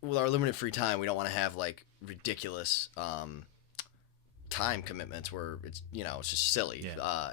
with our limited free time. We don't want to have like ridiculous time commitments where it's it's just silly. Yeah.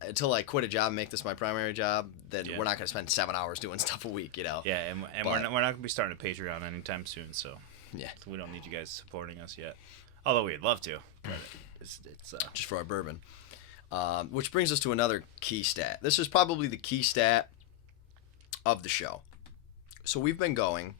Until I quit a job and make this my primary job, then we're not gonna spend 7 hours doing stuff a week. Yeah, and we're not gonna be starting a Patreon anytime soon. So we don't need you guys supporting us yet. Although we'd love to. But it's just for our bourbon. Which brings us to another key stat. This is probably the key stat of the show. So we've been going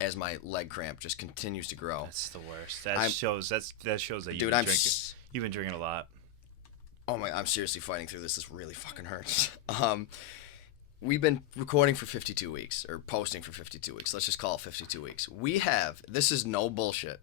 as my leg cramp just continues to grow. That's the worst. That shows that you've been drinking a lot. Oh my, I'm seriously fighting through this. This really fucking hurts. We've been recording for 52 weeks, or posting for 52 weeks. Let's just call it 52 weeks. We have, this is no bullshit,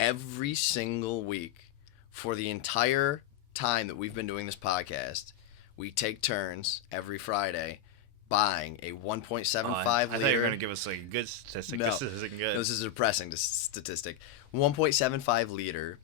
every single week for the entire time that we've been doing this podcast, we take turns every Friday buying a 1.75 liter. I thought you were going to give us like a good statistic. No, this isn't good. This is a depressing statistic. 1.75 liter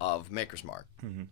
of Maker's Mark. Mm-hmm.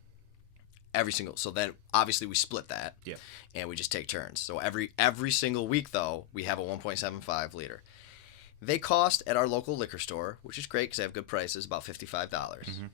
Every single. So then obviously we split that. Yeah. And we just take turns. So every single week though, we have a 1.75 liter. They cost at our local liquor store, which is great because they have good prices, about $55. Mm-hmm.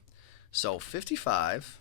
So 55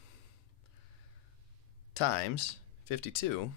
times 52,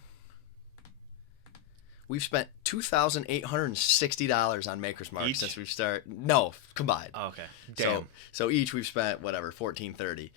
we've spent $2,860 on Maker's Mark since we've started. No, combined. Oh, okay. Damn. So each we've spent whatever, $1,430.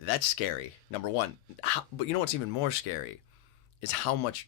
That's scary. Number one. But you know what's even more scary is how much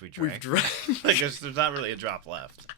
we drank. We've drank. Like there's not really a drop left.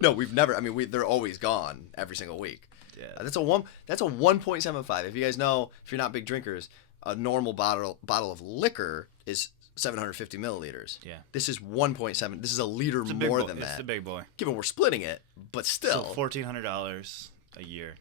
No, we've never. I mean, they're always gone every single week. Yeah. That's a 1.75. If you guys know, if you're not big drinkers, a normal bottle of liquor is 750 milliliters. Yeah. This is 1.7. This is a liter more than that. It's the big boy. Given we're splitting it, but still. So $1,400 a year.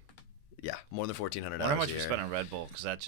Yeah, more than $1,400 a year. How much we spent on Red Bull? Because that's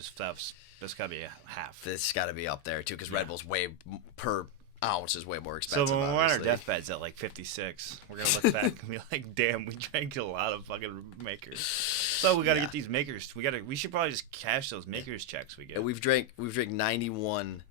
gotta be a half. This got to be up there too, because Red Bull's way per ounce is way more expensive. So when we're on our deathbeds at like 56, we're gonna look back and be like, "Damn, we drank a lot of fucking Makers." So we gotta get these Makers. We should probably just cash those Makers checks we get. And we've drank 91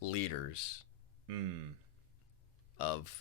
liters of.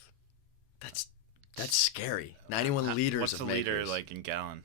That's scary. 91 liters What's of the Makers. liter like in gallon?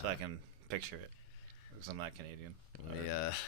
So I can picture it. Because I'm not Canadian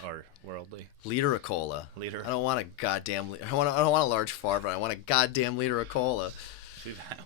or worldly. Liter of cola. Liter. I don't want a goddamn. I don't want a large Farva. I want a goddamn liter of cola.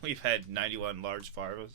We've had 91 large Farvas.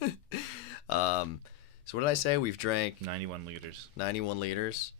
So what did I say? We've drank 91 liters. 91 liters.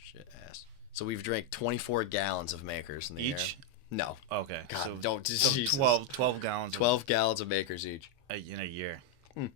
Shit ass. So we've drank 24 gallons of Makers in the year. Each? No. Okay. God, so, don't. So 12 gallons. 12 gallons of Makers each. In a year. And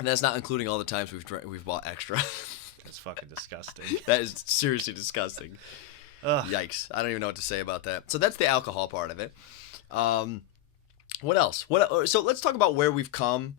that's not including all the times we've bought extra. That's fucking disgusting. That is seriously disgusting. Yikes. I don't even know what to say about that. So that's the alcohol part of it. What else? So let's talk about where we've come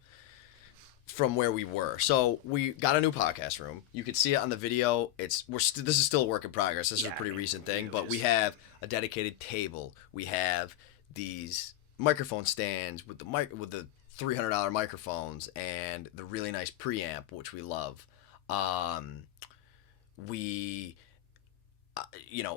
from where we were. So we got a new podcast room. You could see it on the video. This is still a work in progress. This is a pretty recent thing, but we have a dedicated table. We have these microphone stands with the $300 microphones and the really nice preamp, which we love.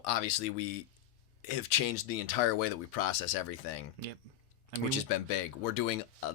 Obviously we have changed the entire way that we process everything. Yep. Which has been big. We're doing a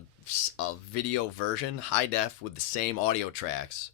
video version, high def, with the same audio tracks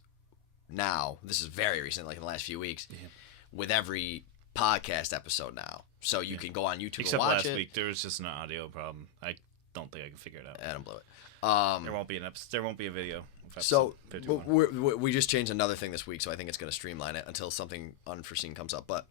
now. This is very recent, like in the last few weeks, with every podcast episode now. So you can go on YouTube and watch it. Except last week, there was just an audio problem. I don't think I can figure it out. I don't blow it. There won't be an episode. There won't be a video. So we just changed another thing this week, so I think it's going to streamline it until something unforeseen comes up. But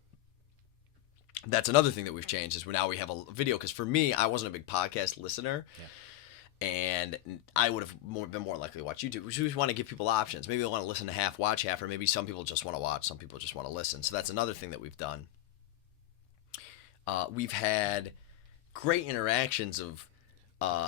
that's another thing that we've changed is now we have a video. Because for me, I wasn't a big podcast listener, and I would have been more likely to watch YouTube. We just want to give people options. Maybe they want to listen to half, watch half, or maybe some people just want to watch, some people just want to listen. So that's another thing that we've done. We've had great interactions of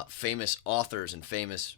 famous authors and famous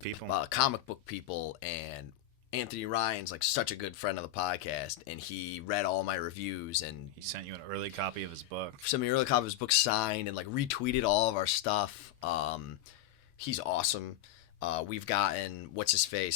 people, comic book people, and Anthony Ryan's like such a good friend of the podcast, and he read all my reviews, and he sent you an early copy of his book. Sent me an early copy of his book signed, and like retweeted all of our stuff. He's awesome. We've gotten Scott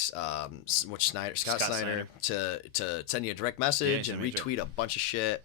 Snyder to send you a direct message and retweet a bunch of shit.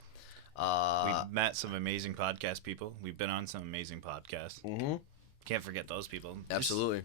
We've met some amazing podcast people. We've been on some amazing podcasts. Mm-hmm. Can't forget those people. Absolutely.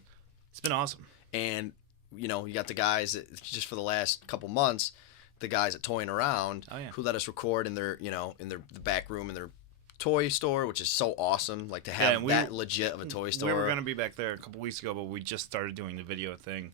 It's been awesome. And you got the guys that, just for the last couple months, the guys at Toying Around, who let us record in their, the back room in their toy store, which is so awesome. Like to have that legit of a toy store. We were going to be back there a couple weeks ago, but we just started doing the video thing,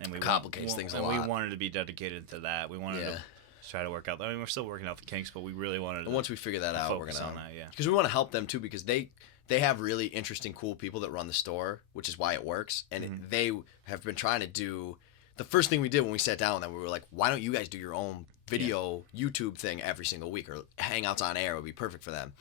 and we complicates things a lot. We wanted to be dedicated to that. We wanted to try to work out. I mean, we're still working out the kinks, but we really wanted to. Once we figure that out, we're gonna on that, because we want to help them too, because they have really interesting, cool people that run the store, which is why it works, and they have been trying to do the first thing we did when we sat down, that we were like, why don't you guys do your own video YouTube thing every single week, or Hangouts on Air would be perfect for them.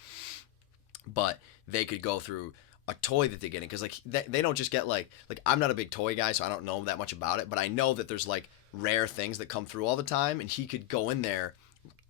But they could go through a toy that they're getting, because like they don't just get like I'm not a big toy guy, so I don't know that much about it, but I know that there's like rare things that come through all the time, and he could go in there,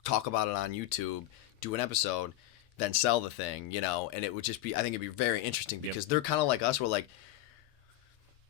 talk about it on YouTube, do an episode, then sell the thing, you know, and it would just be, I think it'd be very interesting, because they're kind of like us. We're like,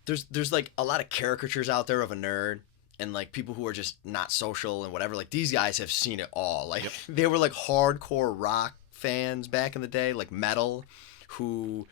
there's like a lot of caricatures out there of a nerd, and like people who are just not social and whatever. Like these guys have seen it all. Like they were like hardcore rock fans back in the day, like metal, who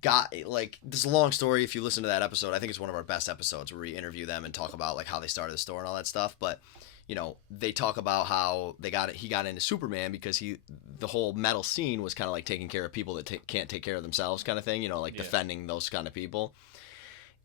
got like, this is a long story. If you listen to that episode, I think it's one of our best episodes where we interview them and talk about like how they started the store and all that stuff. But you know, they talk about how he got into Superman because the whole metal scene was kind of like taking care of people that can't take care of themselves, kind of thing, you know, like defending those kind of people.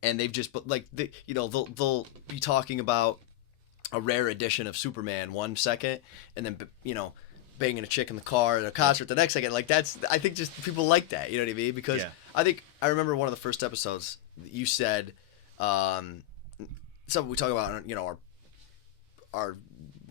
And they've just, but like, you know, they'll be talking about a rare edition of Superman 1 second, and then, you know, banging a chick in the car at a concert the next second. Like I think just people like that, you know what I mean? Because I remember one of the first episodes you said, something we talk about, you know, our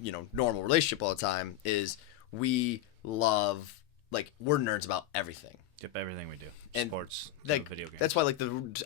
you know, normal relationship all the time is we love, like, we're nerds about everything. Yep, everything we do. And sports, like, video games. That's why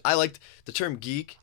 I liked the term geek.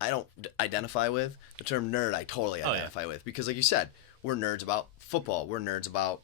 I don't identify with the term nerd. I totally identify with, because like you said, we're nerds about football. We're nerds about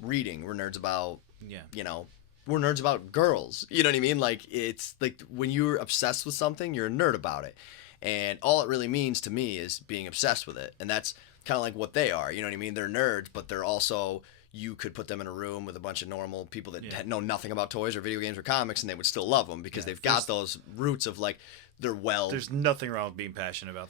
reading. We're nerds about you know, we're nerds about girls. You know what I mean? Like, it's like when you're obsessed with something, you're a nerd about it. And all it really means to me is being obsessed with it. And that's kind of like what they are. You know what I mean? They're nerds, but they're also, you could put them in a room with a bunch of normal people that know nothing about toys or video games or comics, and they would still love them, because they've got those roots of like, there's nothing wrong with being passionate about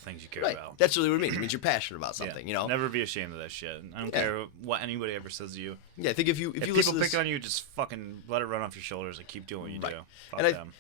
things you care about. That's really what it means. It means you're passionate about something, you know? Never be ashamed of that shit. I don't care what anybody ever says to you. Yeah, I think if you people pick on you, just fucking let it run off your shoulders and keep doing what you do. Fuck them.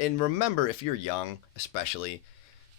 And remember, if you're young, especially,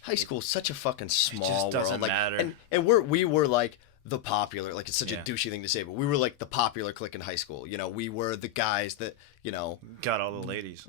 high school is such a fucking small world. It just doesn't matter. And we were like the popular, like, it's such a douchey thing to say, but we were like the popular clique in high school. You know, we were the guys that, you know, got all the ladies.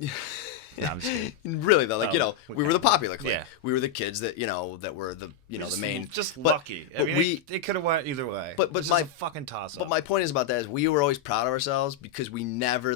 No, I'm just kidding. Really though, like, you know, we were the popular clique. Yeah. We were the kids that, you know, that were the, you know, the main. Just lucky. I mean, it could have went either way. But my fucking toss up. But my point is about that is we were always proud of ourselves, because we never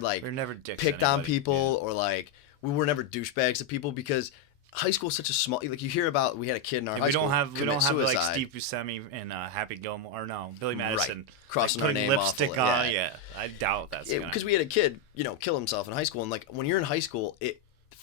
picked on people, or like we were never douchebags to people, because high school is such a small, like, you hear about, we had a kid in our high school. We don't have like Steve Buscemi and Happy Gilmore, or no, Billy Madison crossing our name lipstick on. Yeah, I doubt that's because we had a kid, you know, kill himself in high school, and like when you're in high school, it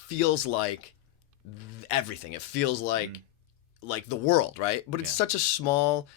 feels like everything. It feels like the world, right? But it's such a small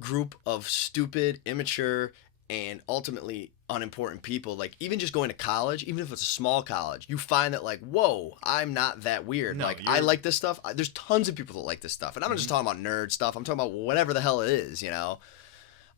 group of stupid, immature, and ultimately unimportant people. Like, even just going to college, even if it's a small college, you find that, like, whoa, I'm not that weird. No, like, I like this stuff. There's tons of people that like this stuff. And I'm not just talking about nerd stuff. I'm talking about whatever the hell it is, you know?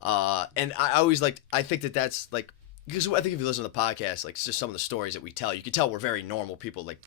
And I always I think that's like, because I think if you listen to the podcast, like, it's just some of the stories that we tell, you can tell we're very normal people. Like,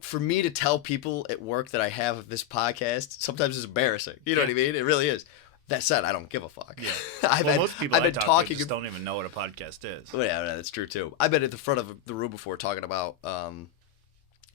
for me to tell people at work that I have this podcast, sometimes it's embarrassing. You know what I mean? It really is. That said, I don't give a fuck. Yeah. Most people I've talk to just don't even know what a podcast is. Well, yeah, that's true too. I've been at the front of the room before talking about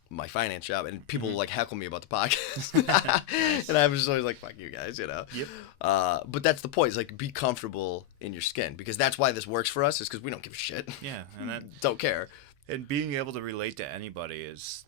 my finance job, and people like heckle me about the podcast. Nice. And I was just always like, fuck you guys, you know? Yep. But that's the point. It's like, be comfortable in your skin, because that's why this works for us, is because we don't give a shit. Yeah. And don't care. And being able to relate to anybody is,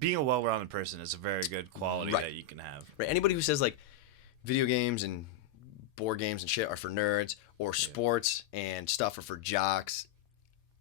being a well-rounded person is a very good quality that you can have. Right. Anybody who says like video games and board games and shit are for nerds, or sports and stuff are for jocks,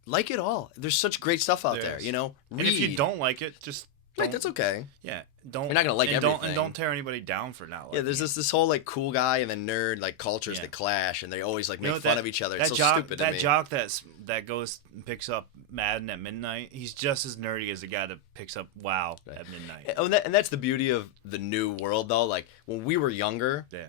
like it all. There's such great stuff out there, you know? Read. And if you don't like it, just don't. Right, that's okay. Yeah. Don't. You're not going to like everything. Don't tear anybody down for not liking it. Yeah, there's this whole like cool guy and then nerd like cultures that clash, and they always like make fun of each other. It's so stupid to me. That jock that goes and picks up Madden at midnight, he's just as nerdy as the guy that picks up WoW at midnight. And that's the beauty of the new world, though. Like, when we were younger,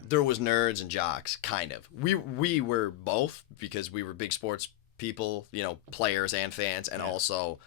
there was nerds and jocks, kind of. We were both, because we were big sports people, you know, players and fans, and also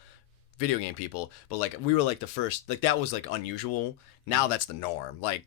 video game people. But like, we were like the first, like, that was like unusual. Now that's the norm. Like,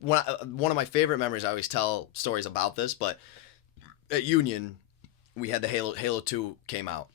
one of my favorite memories, I always tell stories about this, but at Union, we had the Halo 2 came out.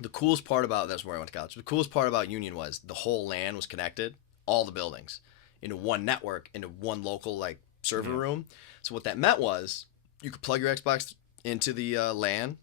The coolest part about, that's where I went to college, the coolest part about Union was the whole LAN was connected, all the buildings. into one network, into one local like server room. So what that meant was you could plug your Xbox into the LAN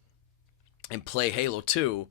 and play Halo 2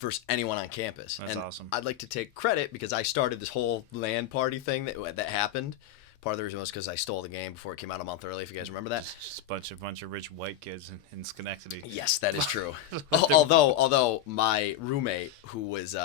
versus anyone on campus. That's awesome. I'd like to take credit because I started this whole LAN party thing that happened. Part of the reason was because I stole the game before it came out a month early, if you guys remember that. Just a bunch of rich white kids in Schenectady. Yes, that is true. although my roommate, who was,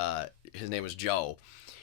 his name was Joe,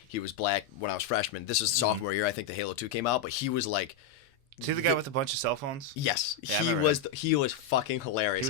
he was black when I was freshman. This was sophomore year, I think the Halo 2 came out, but he was like... Is he the guy with a bunch of cell phones? Yes, yeah, he was fucking hilarious.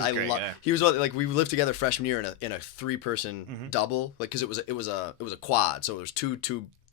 He was like we lived together freshman year in a 3-person double, like because it was a quad, so there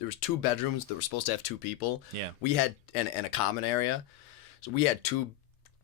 was two bedrooms that were supposed to have 2 people. Yeah, we had and a common area, so we had 2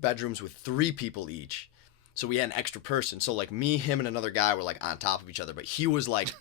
bedrooms with 3 people each. So we had an extra person. So like me, him, and another guy were like on top of each other, but he was like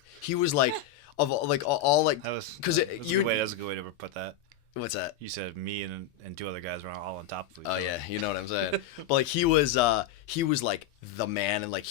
of like all like because that was a good way to put that. What's that? You said me and 2 other guys were all on top of each other. Oh yeah, you know what I'm saying. But like he was like the man, and like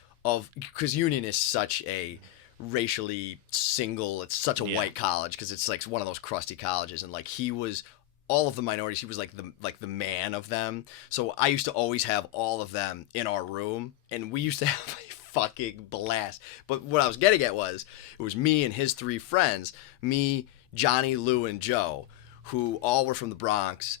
because Union is such a racially single. It's such a white college because it's like one of those crusty colleges, and like he was all of the minorities. He was like the man of them. So I used to always have all of them in our room, and we used to have a fucking blast. But what I was getting at was it was me and his 3 friends, me, Johnny, Lou, and Joe, who all were from the Bronx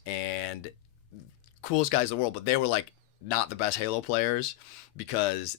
and coolest guys in the world, but they were like not the best Halo players because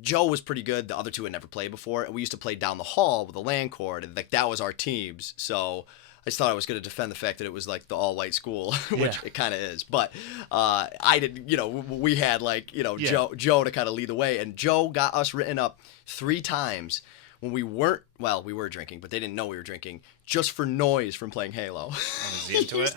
Joe was pretty good. The other 2 had never played before, and we used to play down the hall with a LAN cord, and like that was our teams. So I just thought I was going to defend the fact that it was like the all-white school, which it kind of is. But I didn't, we had like, Joe to kind of lead the way, and Joe got us written up 3 times when we weren't, we were drinking, but they didn't know we were drinking, just for noise from playing Halo. Was he into it?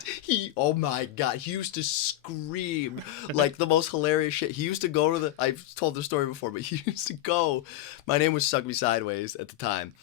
Oh my God, he used to scream like the most hilarious shit. He used to go to I've told this story before, but he used to go, my name was Suck Me Sideways at the time,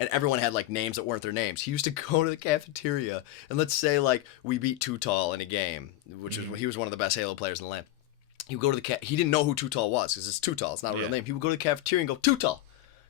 and everyone had like names that weren't their names. He used to go to the cafeteria, and let's say like we beat Too Tall in a game, which was he was one of the best Halo players in the land. He would go to he didn't know who Too Tall was, because it's Too Tall, it's not a real name. He would go to the cafeteria and go, Too Tall.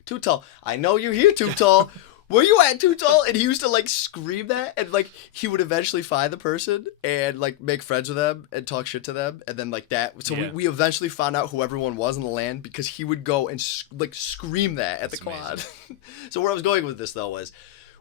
Too Tall. I know you're here, Too Tall. Where you at, Too Tall? And he used to like scream that, and like he would eventually find the person and like make friends with them and talk shit to them, and then like that. So we eventually found out who everyone was in the land because he would go and like scream that at the quad. So where I was going with this though was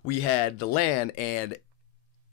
we had the LAN and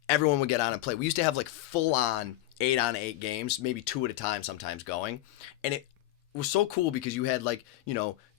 everyone would get on and play. We used to have like full on 8-on-8 games, maybe 2 at a time sometimes going, and it was so cool because you had like,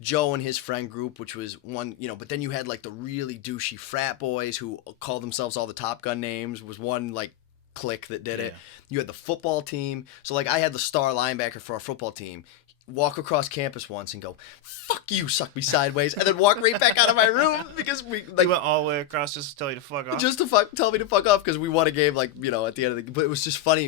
Joe and his friend group, which was one, but then you had like the really douchey frat boys who called themselves all the Top Gun names, was one like clique that did it. You had the football team. So like I had the star linebacker for our football team walk across campus once and go, "Fuck you, Suck Me Sideways," and then walk right back out of my room because we like went all the way across just to tell you to fuck off. Just to tell me to fuck off because we won a game like, at the end of the, but it was just funny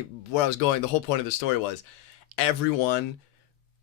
where I was going. The whole point of the story was everyone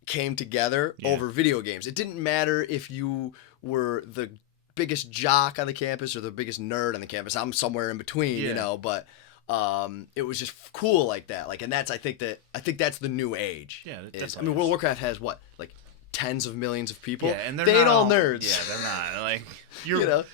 came together over video games. It didn't matter if you were the biggest jock on the campus or the biggest nerd on the campus. I'm somewhere in between, but it was just cool like that. Like, and I think that's the new age. Yeah, I mean, World of Warcraft has what, like tens of millions of people. Yeah, and they ain't all nerds. Yeah, they're not. Like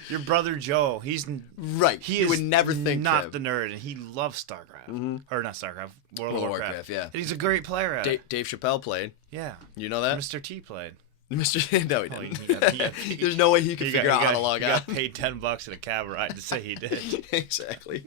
your brother Joe, he's right. He you would never think not the nerd, and he loves StarCraft or not StarCraft, World of Warcraft. Yeah, and he's a great player at it. Dave Chappelle played. Yeah, you know that. Mr. T played. No, he didn't. There's no way he could figure out how to log out. He got paid $10 at a cab ride to say he did. Exactly.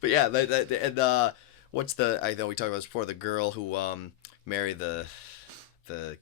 But yeah, and what's I know we talked about this before. The girl who married the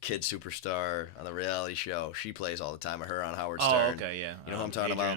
kid superstar on the reality show. She plays all the time. Of her on Howard Stern. Oh, okay, yeah. You know who I'm talking about?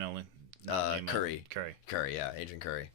Curry. Curry, yeah, Agent Curry.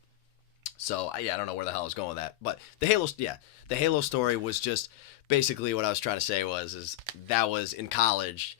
So I don't know where the hell I was going with that, but the Halo story was just basically what I was trying to say is that was in college.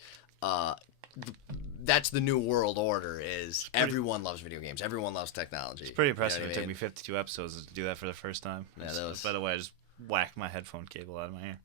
That's the new world order. Everyone loves video games. Everyone loves technology. It's pretty impressive. It took me 52 episodes to do that for the first time. Yeah, by the way, I just whacked my headphone cable out of my ear.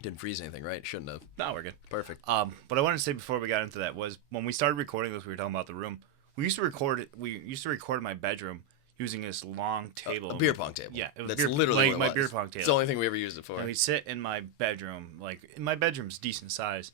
Didn't freeze anything, right? Shouldn't have. No, we're good. Perfect. What I wanted to say before we got into that was when we started recording this, we were talking about the room. We used to record in my bedroom using this long table. A beer pong table. Yeah, it was That's literally what my it was. beer pong table. It's the only thing we ever used it for. And we'd sit in my bedroom, my bedroom's decent size,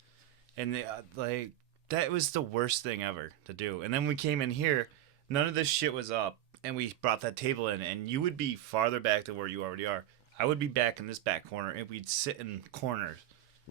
and that was the worst thing ever to do. And then we came in here, none of this shit was up, and we brought that table in, and you would be farther back than where you already are. I would be back in this back corner, and we'd sit in corners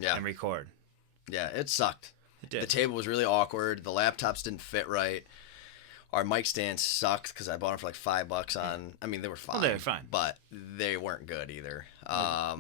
and record. Yeah, it sucked. It did. The table was really awkward. The laptops didn't fit right. Our mic stands sucked because I bought them for like $5 on. I mean, they were fine. Well, they were fine, but they weren't good either.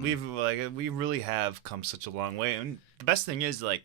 We really have come such a long way, and the best thing is like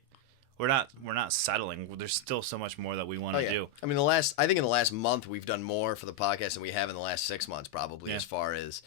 we're not settling. There's still so much more that we want to do. I mean, I think in the last month we've done more for the podcast than we have in the last 6 months, probably, as far as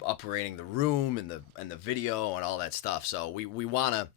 upgrading the room and the video and all that stuff. So we wanna.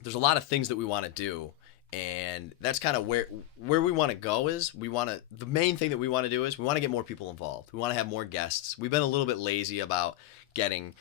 There's a lot of things that we want to do. And that's kind of where we want to go is the main thing that we want to do is we want to get more people involved. We want to have more guests. We've been a little bit lazy about getting,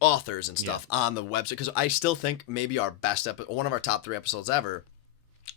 authors and stuff on the website. Because I still think maybe our best one of our top 3 episodes ever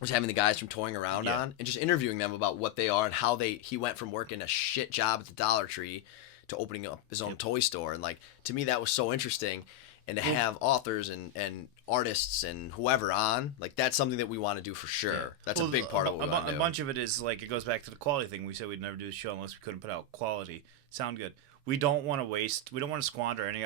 was having the guys from Toying Around on and just interviewing them about what they are and how he went from working a shit job at the Dollar Tree to opening up his own toy store. And like, to me, that was so interesting. And to have authors and artists and whoever on, like, that's something that we want to do for sure. Yeah. That's a big part of what we want to do. A bunch of it is, like, it goes back to the quality thing. We said we'd never do the show unless we couldn't put out quality. Sound good. We don't want to squander any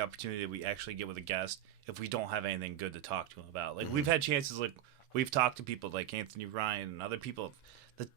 opportunity that we actually get with a guest if we don't have anything good to talk to them about. Like, we've had chances, like, we've talked to people like Anthony Ryan and other people.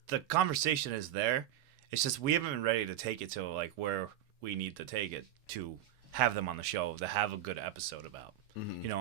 The conversation is there. It's just we haven't been ready to take it to, like, where we need to take it to have them on the show, to have a good episode about. Mm-hmm.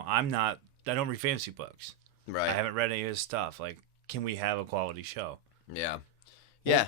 I don't read fantasy books. Right. I haven't read any of his stuff. Like, can we have a quality show? Yeah.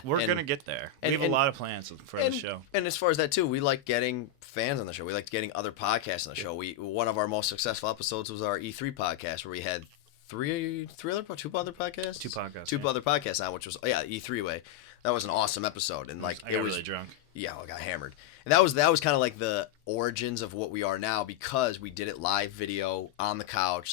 We're going to get there. We have a lot of plans for the show. And as far as that, too, we like getting fans on the show. We like getting other podcasts on the show. One of our most successful episodes was our E3 podcast, where we had two other podcasts? Two other podcasts on, which was, E3 Way. That was an awesome episode. And like, I got really drunk. Yeah, I got hammered. And that was kind of like the origins of what we are now, because we did it live video on the couch.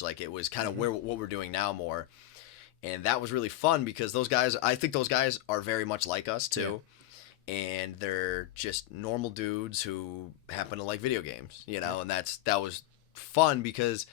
Like, it was kind of what we're doing now more. And that was really fun because I think those guys are very much like us too. Yeah. And they're just normal dudes who happen to like video games, and that was fun because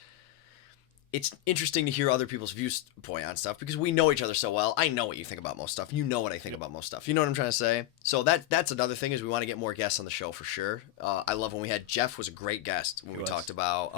it's interesting to hear other people's viewpoint on stuff because we know each other so well. I know what you think about most stuff. You know what I think about most stuff. You know what I'm trying to say? So that's another thing is we want to get more guests on the show for sure. I love when we had Jeff was a great guest when we talked about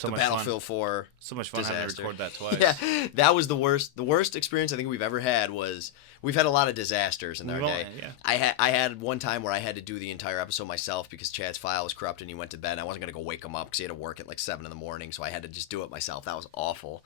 the Battlefield 4 so much fun having to record that twice. Yeah, that was the worst experience I think we've ever had was we've had a lot of disasters in our day. Yeah. I had one time where I had to do the entire episode myself because Chad's file was corrupted and he went to bed. And I wasn't going to go wake him up because he had to work at like 7 a.m, so I had to just do it myself. That was awful.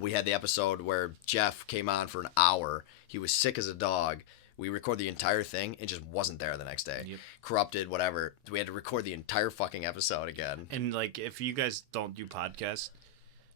We had the episode where Jeff came on for an hour. He was sick as a dog. We recorded the entire thing and just wasn't there the next day. Yep. Corrupted, whatever. We had to record the entire fucking episode again. And like, if you guys don't do podcasts,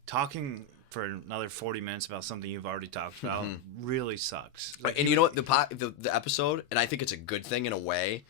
talking for another 40 minutes about something you've already talked about really sucks. Like, and you know what? The episode, and I think it's a good thing in a way,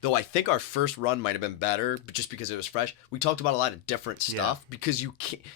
though I think our first run might have been better, but just because it was fresh, we talked about a lot of different stuff because you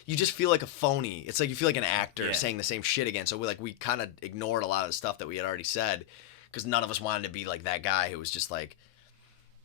just feel like a phony. It's like you feel like an actor saying the same shit again. So we kind of ignored a lot of the stuff that we had already said because none of us wanted to be like that guy who was just like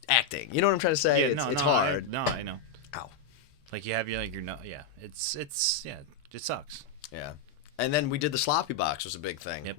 acting. You know what I'm trying to say? It's hard. I know. Ow. Like it sucks. Yeah. And then we did the sloppy box was a big thing. Yep,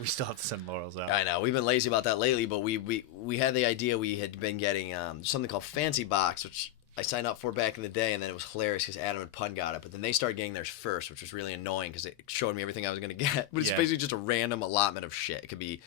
we still have to send Laurel's out. I know. We've been lazy about that lately, but we had the idea we had been getting something called Fancy Box, which I signed up for back in the day, and then it was hilarious because Adam and Pun got it, but then they started getting theirs first, which was really annoying because it showed me everything I was going to get. But it's basically just a random allotment of shit. It could be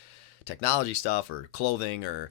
technology stuff or clothing or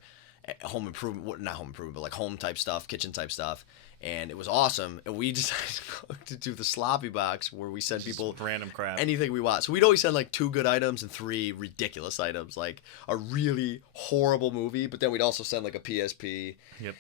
home improvement, not home improvement, but like home type stuff, kitchen type stuff. And it was awesome. And we decided to do the sloppy box where we send people random crap, anything we want. So we'd always send like 2 good items and 3 ridiculous items, like a really horrible movie, but then we'd also send like a PSP. Yep.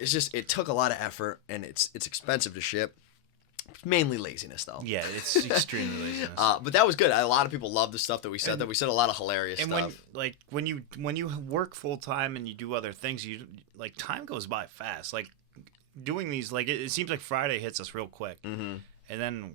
It's just, it took a lot of effort and it's expensive to ship. Mainly laziness, though. Yeah, it's extremely laziness. But that was good. A lot of people loved the stuff that we said. We said a lot of hilarious stuff. And when you work full time and you do other things, time goes by fast. Like doing these, like it seems like Friday hits us real quick, and then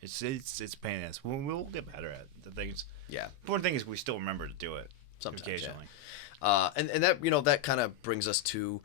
it's a pain in the ass. We'll get better at the things. Yeah. Important thing is we still remember to do it sometimes, occasionally. Yeah. And that that kind of brings us to.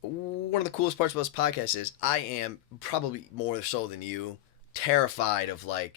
One of the coolest parts about this podcast is I am probably more so than you terrified of I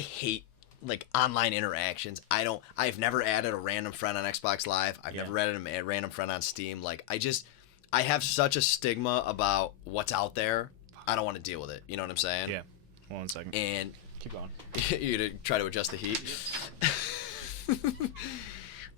hate like online interactions. I've never added a random friend on Xbox Live. I've never added a random friend on Steam. Like I have such a stigma about what's out there. I don't want to deal with it. You know what I'm saying? Yeah. 1 second. And keep going. You to try to adjust the heat.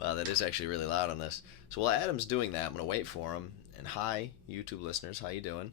Wow, that is actually really loud on this. So while Adam's doing that, I'm gonna wait for him. And hi, YouTube listeners, how you doing?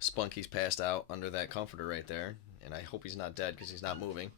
Spunky's passed out under that comforter right there, and I hope he's not dead because he's not moving.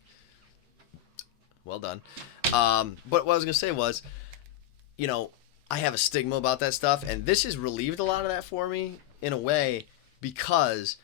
Well done. But what I was gonna say was, you know, I have a stigma about that stuff, and this has relieved a lot of that for me in a way, because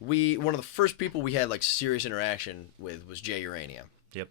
one of the first people we had like serious interaction with was Jay Urania. Yep.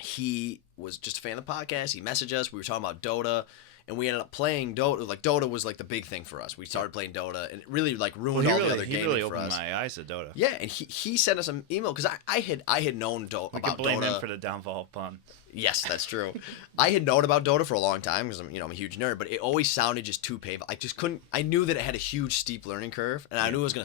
He was just a fan of the podcast. He messaged us. We were talking about Dota, and we ended up playing Dota. Like Dota was like the big thing for us. We started playing Dota, and it really like ruined all the other gaming for us. He really opened my eyes to Dota. Yeah, and he sent us an email because I had known about Dota. I could blame him for the downfall of Pun. Yes, that's true. I had known about Dota for a long time because I'm a huge nerd, but it always sounded just too painful. I just couldn't. I knew that it had a huge steep learning curve, and I knew I was gonna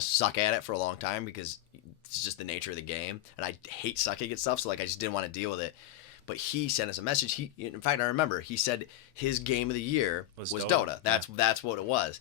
suck at it for a long time because it's just the nature of the game, and I hate sucking at stuff. So like I just didn't want to deal with it. But he sent us a message. In fact, I remember he said his game of the year was Dota. That's what it was,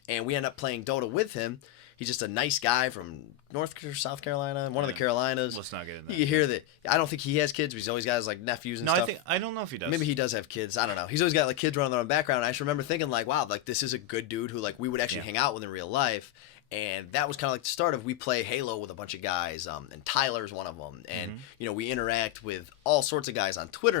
and we ended up playing Dota with him. He's just a nice guy from North or South Carolina, one of the Carolinas. Let's not get in that. You hear that? I don't think he has kids, but he's always got his like nephews and stuff. I don't know if he does. Maybe he does have kids. I don't know. He's always got like kids running their own background. And I just remember thinking like, wow, like this is a good dude who like we would actually hang out with in real life. And that was kind of like the start of we play Halo with a bunch of guys, and Tyler's one of them. And you know, we interact with all sorts of guys on Twitter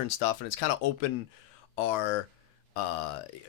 and stuff, and it's kind of opened our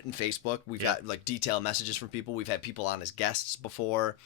in Facebook. We've got like detailed messages from people. We've had people on as guests before,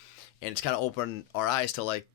and it's kind of opened our eyes to like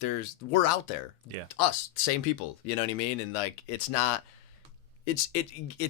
we're out there. Yeah. Us, same people. You know what I mean? And like it's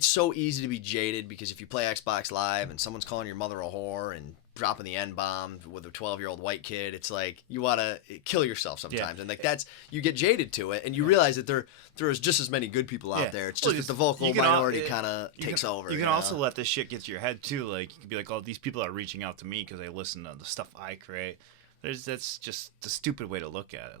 so easy to be jaded because if you play Xbox Live and someone's calling your mother a whore and dropping the N-bomb with a 12-year-old white kid, it's like you want to kill yourself sometimes. And like you get jaded to it, and you realize that there is just as many good people out there. It's just that the vocal minority kind of takes over. You can also let this shit get to your head too. Like you can be like, oh, these people are reaching out to me because they listen to the stuff I create. That's just the stupid way to look at it.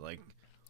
Like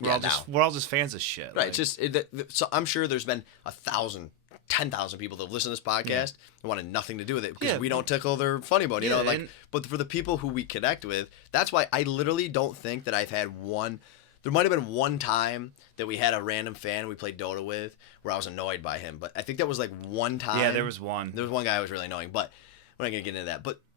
we're all just fans of shit. Right. Like, so I'm sure there's been 1,000, 10,000 people that have listened to this podcast and wanted nothing to do with it because we don't tickle their funny bone. You know, like. But for the people who we connect with, that's why I literally don't think that I've had one. There might have been one time that we had a random fan we played Dota with where I was annoyed by him, but I think that was like one time. Yeah, there was one. There was one guy I was really annoying, but we're not gonna get into that. But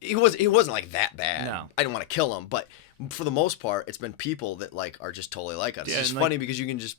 he wasn't like that bad. No, I didn't want to kill him, but for the most part, it's been people that like are just totally like us. It's funny because you can just.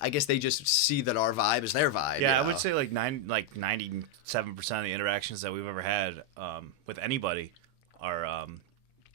I guess they just see that our vibe is their vibe. Yeah, I would say like 97% of the interactions that we've ever had with anybody are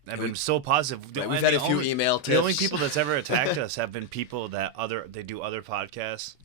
have been so positive. We've had a few email tips. The only people that's ever attacked us have been people that they do other podcasts.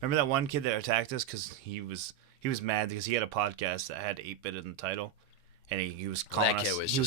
Remember that one kid that attacked us because he was mad because he had a podcast that had 8-bit in the title, and he was calling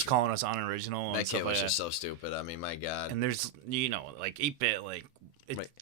calling us unoriginal. That kid was just so stupid. I mean, my God. And there's like 8-bit like.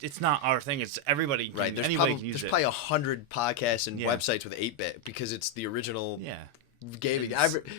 It's not our thing. It's everybody. Right. There's probably 100 podcasts and websites with 8-bit because it's the original. Yeah. Gaming.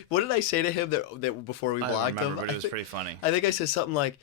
What did I say to him that before we blocked him? But it was pretty funny. I think I said something like,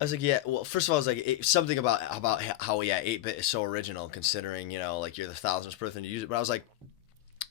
I was like, yeah. Well, first of all, I was like something about how 8-bit is so original considering like you're the 1,000th person to use it. But I was like,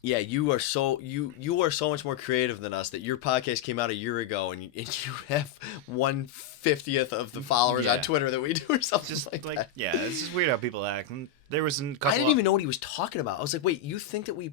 yeah, you are so much more creative than us. That your podcast came out a year ago, and you have 1/50th of the followers on Twitter that we do, or something just like that. Yeah, it's just weird how people act. And there was I didn't even know what he was talking about. I was like, wait, you think that we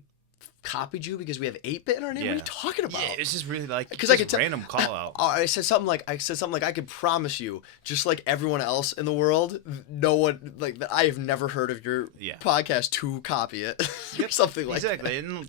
copied you because we have 8-bit in our name? What are you talking about? Yeah, it's just really like because I could random call out. I said something like I could promise you, just like everyone else in the world, no one like that. I have never heard of your podcast to copy it or something like that. Exactly, and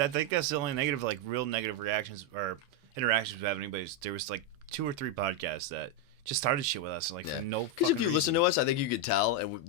I think that's the only negative, like real negative reactions or interactions with anybody. There was like 2 or 3 podcasts that just started shit with us, like for no. Because if you listen to us, I think you could tell, and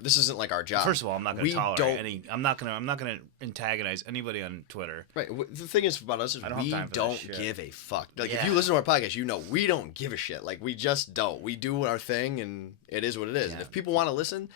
this isn't like our job. First of all, I'm not going to tolerate any. I'm not going to antagonize anybody on Twitter. Right. The thing is about us is we don't give a fuck. Like if you listen to our podcast, we don't give a shit. Like we just don't. We do our thing, and it is what it is. And if people want to listen,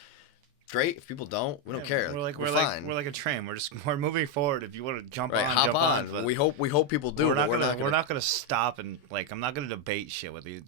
great. If people don't, we don't care. We're fine. We're like a train. We're moving forward. If you want to jump on, hop on. We hope people do. We're not going to stop and like I'm not going to debate shit with you.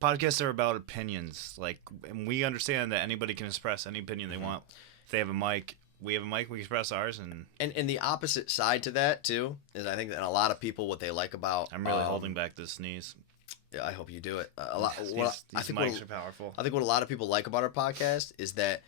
podcasts are about opinions. Like, and we understand that anybody can express any opinion they want. If they have a mic, we have a mic, we express ours. And the opposite side to that, too, is I think that a lot of people, what they like about... I'm really holding back this sneeze. Yeah, I hope you do it. These mics are powerful. I think what a lot of people like about our podcast is that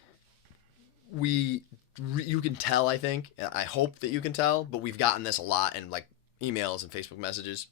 you can tell, I think, I hope that you can tell, but we've gotten this a lot in like emails and Facebook messages.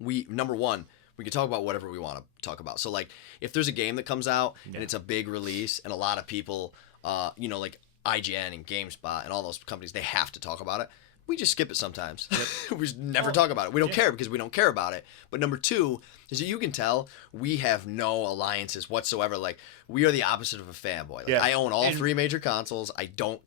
Number one, we can talk about whatever we want to talk about. So like if there's a game that comes out and it's a big release and a lot of people, like IGN and GameSpot and all those companies, they have to talk about it. We just skip it sometimes. We just never talk about it. We don't care because we don't care about it. But number two is that you can tell we have no alliances whatsoever. Like, we are the opposite of a fanboy. Like, I own all three major consoles. I don't,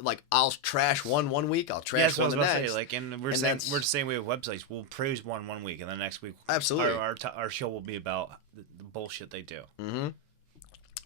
like, I'll trash one week. I'll trash one the next. Like, and we're the same way with websites. We'll praise one week, and then next week, absolutely, our show will be about the bullshit they do. Mm-hmm.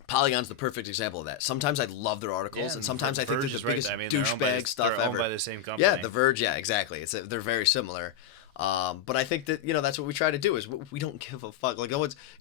Polygon's the perfect example of that. Sometimes I love their articles, and sometimes I think they're the biggest douchebag stuff ever. They're owned by the same company. Yeah, The Verge. Yeah, exactly. They're very similar. But I think that that's what we try to do is we don't give a fuck. Like,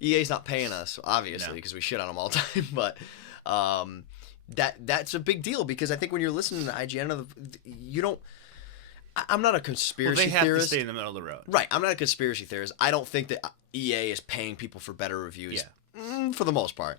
EA's not paying us, obviously, because we shit on them all the time. But that's a big deal because I think when you're listening to IGN, you don't. I'm not a conspiracy theorist. They have to stay in the middle of the road. Right. I'm not a conspiracy theorist. I don't think that EA is paying people for better reviews. Yeah. For the most part.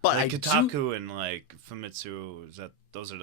But like Kotaku and like Famitsu, those are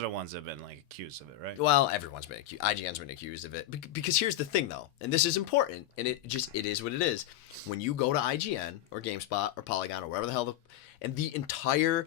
the ones that have been like accused of it, right? Well, everyone's been accused. IGN's been accused of it because here's the thing though, and this is important, and it is what it is. When you go to IGN or GameSpot or Polygon or wherever the hell and the entire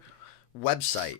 website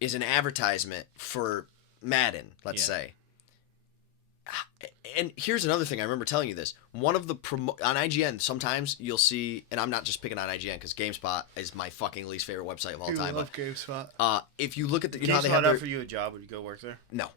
is an advertisement for Madden, let's say. And here's another thing. I remember telling you this. One of the on IGN, sometimes you'll see, and I'm not just picking on IGN because GameSpot is my fucking least favorite website of all time. I love GameSpot. If you look at the, GameSpot, how they have offer you a job, would you go work there? No.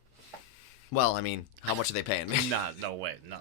Well, I mean, how much are they paying me? No way, no.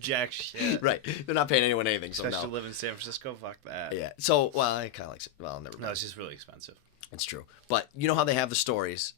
Jack shit. Right, they're not paying anyone anything. So especially to live in San Francisco, fuck that. Yeah. So, well, I kind of like. Well, never mind. No, it's just really expensive. It's true, but you know how they have the stories.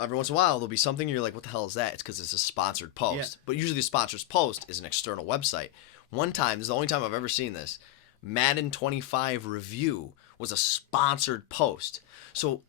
Every once in a while, there'll be something you're like, what the hell is that? It's because it's a sponsored post. Yeah. But usually the sponsored post is an external website. One time, this is the only time I've ever seen this, Madden 25 review was a sponsored post. So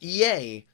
EA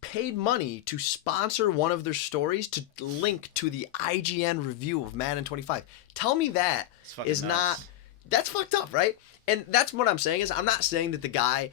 paid money to sponsor one of their stories to link to the IGN review of Madden 25. Tell me that is nuts. Not... That's fucked up, right? And that's what I'm saying is I'm not saying that the guy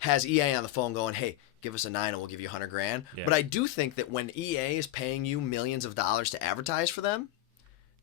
has EA on the phone going, hey, give us a 9 and we'll give you $100,000. Yeah. But I do think that when EA is paying you millions of dollars to advertise for them,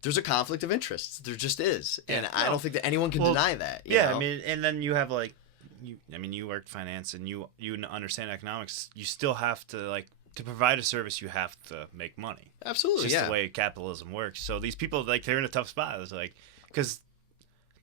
there's a conflict of interest. There just is. And I don't think that anyone can deny that. You know? I mean, and then you have like, you worked finance and you understand economics. You still have to like, to provide a service, you have to make money. Absolutely, it's just the way capitalism works. So these people, like, they're in a tough spot. It's like, because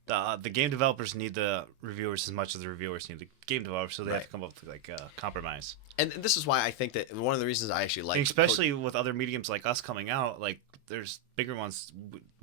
the game developers need the reviewers as much as the reviewers need the game developers, so they have to come up with like a compromise. And this is why I think that one of the reasons I actually like, and especially with other mediums like us coming out, like there's bigger ones.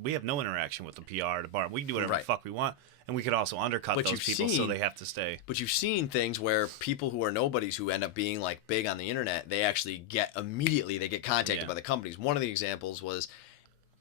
We have no interaction with the PR department. We can do whatever the fuck we want, and we could also undercut those people, so they have to stay. But you've seen things where people who are nobodies who end up being like big on the internet, they actually get contacted by the companies. One of the examples was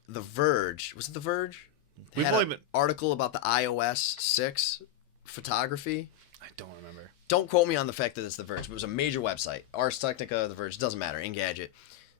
The Verge. Was it The Verge? Had an article about the iOS 6 photography. I don't remember. Don't quote me on the fact that it's The Verge, but it was a major website. Ars Technica, The Verge, doesn't matter. Engadget.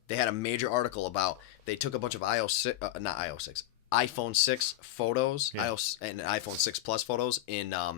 They had a major article about, they took a bunch of iPhone 6 photos, and iPhone 6 Plus photos in, I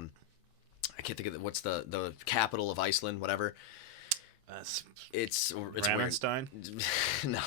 can't think of what's the capital of Iceland, whatever. It's Ramenstein? No.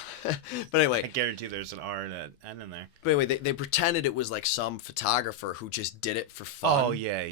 But anyway. I guarantee there's an R and an N in there. But anyway, they pretended it was like some photographer who just did it for fun. Oh, yeah.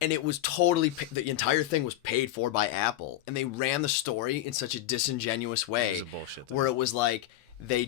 And it was totally, the entire thing was paid for by Apple. And they ran the story in such a disingenuous way. It was a bullshit thing. Where it was like, the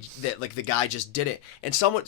guy just did it. And someone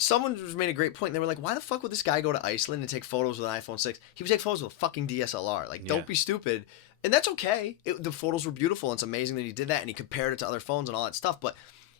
made a great point. They were like, why the fuck would this guy go to Iceland and take photos with an iPhone 6? He would take photos with a fucking DSLR. Like, don't be stupid. And that's okay. The photos were beautiful. And it's amazing that he did that. And he compared it to other phones and all that stuff. But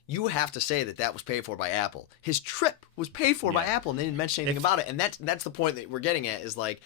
you have to say that was paid for by Apple. His trip was paid for by Apple. And they didn't mention anything about it. And that's the point that we're getting at is like,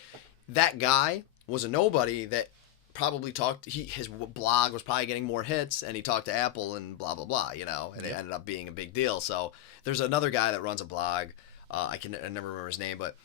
that guy was a nobody that probably his blog was probably getting more hits. And he talked to Apple and blah, blah, blah, you know. And it ended up being a big deal. So there's another guy that runs a blog. I never remember his name. But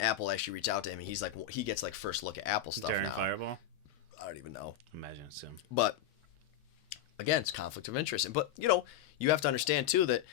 Apple actually reached out to him, and he's like, he gets like first look at Apple stuff now. Fireball? I don't even know. Imagine it's him. But again, it's conflict of interest. But you have to understand too that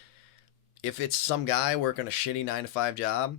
if it's some guy working a shitty 9-to-5 job,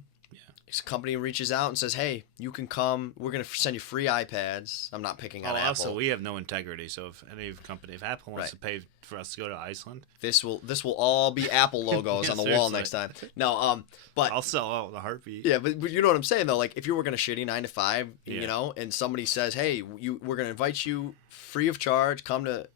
a company reaches out and says, "Hey, you can come. We're gonna send you free iPads." I'm not picking on Apple. Also, we have no integrity. So if Apple wants to pay for us to go to Iceland, this will all be Apple logos on the wall next time. No, but I'll sell out in a heartbeat. Yeah, but you know what I'm saying though. Like if you're working a shitty 9-to-5, and somebody says, "Hey, we're gonna invite you free of charge. Come to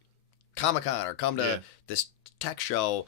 Comic-Con or come to this tech show.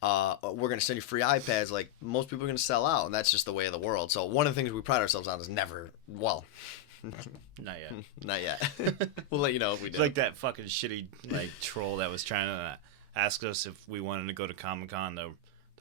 We're going to send you free iPads," like most people are going to sell out, and that's just the way of the world. So one of the things we pride ourselves on is never, not yet. We'll let you know if we do. It's like that fucking shitty like troll that was trying to ask us if we wanted to go to Comic-Con to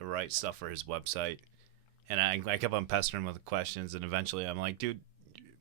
write stuff for his website, and I kept on pestering him with questions, and eventually I'm like, dude,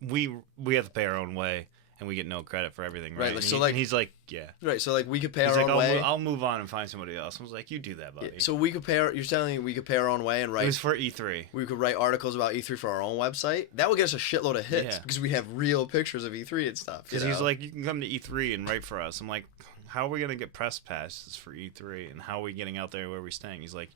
we have to pay our own way. And we get no credit for everything, right? And he's like, yeah. Right, so like we could pay our own way. I'll move on and find somebody else. I was like, you do that, buddy. Yeah, so we could pay you're telling me we could pay our own way and write. It was for E3. We could write articles about E3 for our own website. That would get us a shitload of hits because we have real pictures of E3 and stuff. Because he's like, you can come to E3 and write for us. I'm like, how are we going to get press passes for E3? And how are we getting out there where we're staying? He's like,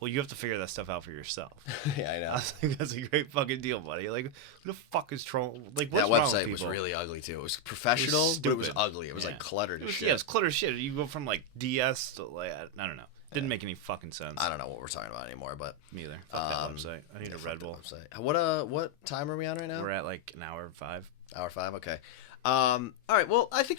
well, you have to figure that stuff out for yourself. Yeah, I know. I was like, that's a great fucking deal, buddy. Like, who the fuck is trolling? Like, what's that wrong website with people? was really ugly too. It was professional, but it was ugly. It was like cluttered as shit. Yeah, it was cluttered as shit. You go from like DS to like I don't know. Didn't make any fucking sense. I don't know what we're talking about anymore, but me either. Fuck that website. I need a Red Bull. What time are we on right now? We're at like an hour 5. Hour 5. Okay. All right. Well, I think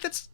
that's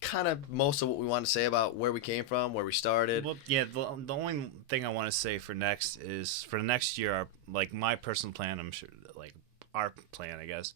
kind of most of what we want to say about where we came from, where we started. Well, yeah, the only thing I want to say for next is for the next year, like my personal plan, I'm sure, like our plan, I guess,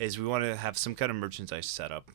is we want to have some kind of merchandise set up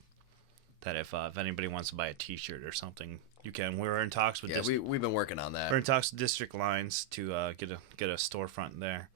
that if anybody wants to buy a T-shirt or something, you can. We're in talks with. Yeah, we've been working on that. We're in talks with District Lines to get a storefront there.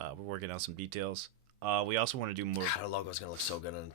We're working on some details. We also want to do more. God, our logo's gonna look so good on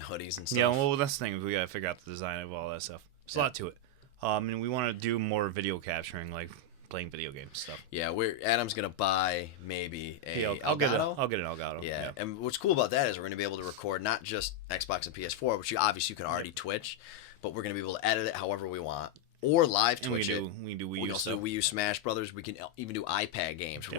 hoodies and stuff. Yeah, well, that's the thing. We gotta figure out the design of all that stuff. There's a lot to it. And we want to do more video capturing, like playing video games stuff. Yeah, Adam's gonna buy maybe I'll get an Elgato. Yeah, and what's cool about that is we're gonna be able to record not just Xbox and PS4, which you can already Twitch, but we're gonna be able to edit it however we want. Or live Twitch it. We can do Wii U. We also do Wii U Smash Brothers. We can even do iPad games. We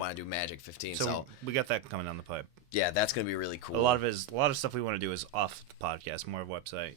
want to do Magic 15. So we got that coming down the pipe. Yeah, that's gonna be really cool. A lot of stuff we want to do is off the podcast, more website,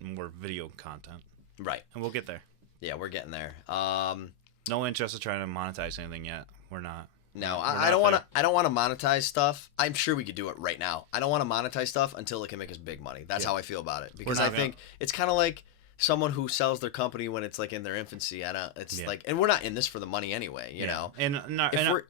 and more video content. Right. And we'll get there. Yeah, we're getting there. No interest in trying to monetize anything yet. We're not. No, I don't want to. I don't want to monetize stuff. I'm sure we could do it right now. I don't want to monetize stuff until it can make us big money. That's how I feel about it. Because I think it's kind of like someone who sells their company when it's like in their infancy. Like, and we're not in this for the money anyway, you know. And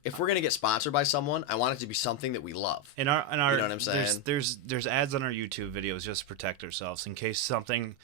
if we're gonna get sponsored by someone, I want it to be something that we love. In our, you know what I'm saying? There's ads on our YouTube videos just to protect ourselves in case something,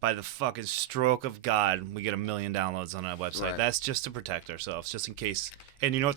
by the fucking stroke of God, we get 1 million downloads on our website. Right. That's just to protect ourselves, just in case. And you know what?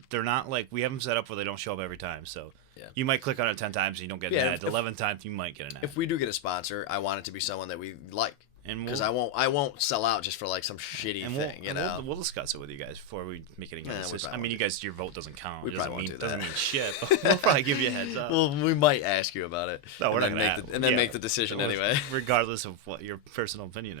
They're not like, we have them set up where they don't show up every time. So you might click on it 10 times and you don't get an ad. The 11th time you might get an ad. If we do get a sponsor, I want it to be someone that we like. Because I won't sell out just for like some shitty thing, you know. We'll discuss it with you guys before we make any decision. I mean, you guys, your vote doesn't count. It doesn't mean shit. But we'll probably give you a heads up. Well, we might ask you about it. No, we're not gonna make the decision anyway, regardless of what your personal opinion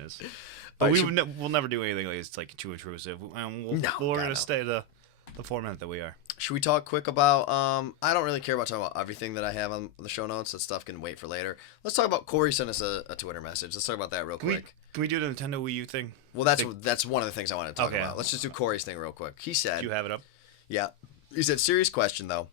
is. But we'll never do anything like it's like too intrusive. We're gonna stay the format that we are. Should we talk quick about I don't really care about talking about everything that I have on the show notes. That stuff can wait for later. Let's talk about Corey sent us a Twitter message. Let's talk about that real quick. Can we do the Nintendo Wii U thing? Well, that's one of the things I want to talk about. Let's just do Corey's thing real quick. He said, do you have it up? Yeah. He said, serious question though.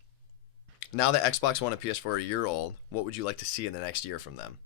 Now that Xbox One and PS4 are a year old, what would you like to see in the next year from them?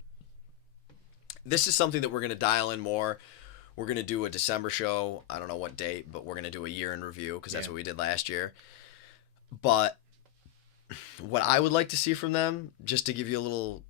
This is something that we're going to dial in more. We're going to do a December show. I don't know what date, but we're going to do a year in review because that's what we did last year. But what I would like to see from them, just to give you a little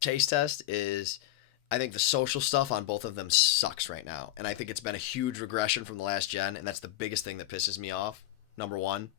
taste test, is I think the social stuff on both of them sucks right now. And I think it's been a huge regression from the last gen, and that's the biggest thing that pisses me off. Number one,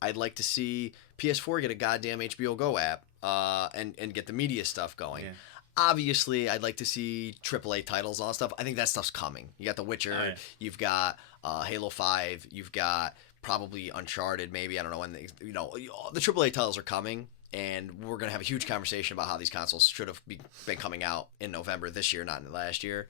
I'd like to see PS4 get a goddamn HBO Go app and get the media stuff going. Yeah. Obviously, I'd like to see AAA titles and all that stuff. I think that stuff's coming. You got The Witcher, you've got Halo 5, you've got probably Uncharted, maybe. I don't know when. The AAA titles are coming, and we're going to have a huge conversation about how these consoles should have been coming out in November this year, not in last year.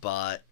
But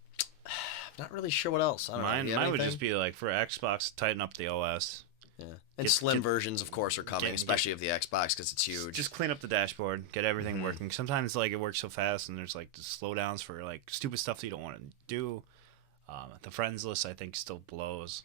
I'm not really sure what else. I don't know. Mine would just be like for Xbox, tighten up the OS. Yeah. And slim versions, of course, are coming, especially of the Xbox because it's huge. Just clean up the dashboard, get everything working. Sometimes like it works so fast, and there's like slowdowns for like stupid stuff that you don't want to do. The friends list, I think, still blows.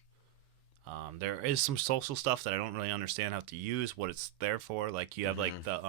There is some social stuff that I don't really understand how to use, what it's there for. Like you have like the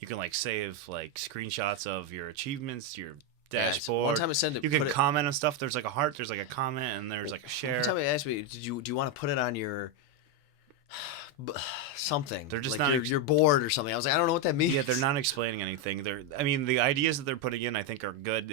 you can like save like screenshots of your achievements, your dashboard. One time it said you can comment on stuff. There's like a heart, there's like a comment, and there's like a share. One time it asked me, do you want to put it on your something? They're just like you're bored or something. I was like, I don't know what that means. Yeah, they're not explaining anything. The ideas that they're putting in, I think, are good.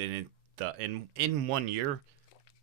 And in 1 year,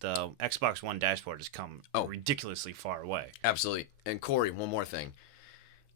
the Xbox One dashboard has come ridiculously far away. Absolutely. And Corey, one more thing.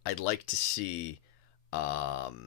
I'd like to see Xbox,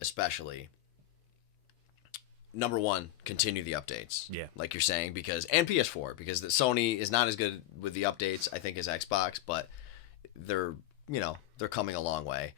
especially, number one, continue the updates. Yeah. Like you're saying, and PS4, because Sony is not as good with the updates, I think, as Xbox, but they're coming a long way.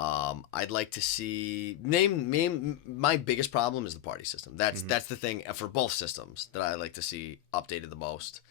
I'd like to see my biggest problem is the party system. That's the thing for both systems that I like to see updated the most.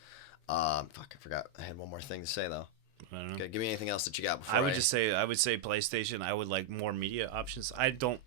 I forgot. I had one more thing to say though. I don't know. Okay, give me anything else that you got before. I would say PlayStation. I would like more media options. I don't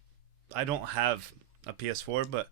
have a PS4, but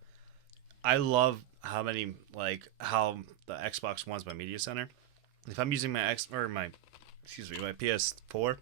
I love how the Xbox One's my media center. If I'm using my PS4,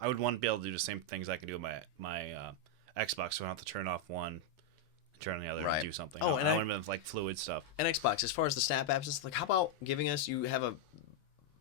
I would want to be able to do the same things I can do with my Xbox, so I don't have to turn off one, turn on the other, and do something. I want to have like fluid stuff. And Xbox, as far as the Snap apps, it's like, how about giving us? You have a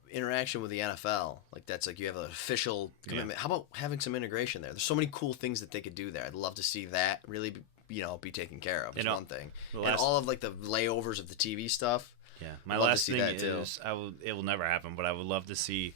interaction with the NFL, like that's like you have an official commitment. How about having some integration there? There's so many cool things that they could do there. I'd love to see that really be taken care of. Is one thing, and all of like the layovers of the TV stuff. Yeah, my last thing is it will never happen, but I would love to see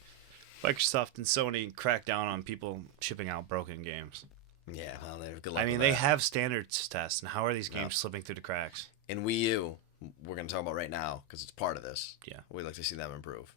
Microsoft and Sony crack down on people shipping out broken games. Yeah, well, they're good luck. I mean, they have standards tests, and how are these games slipping through the cracks? In Wii U, we're going to talk about right now because it's part of this. Yeah, we'd like to see them improve.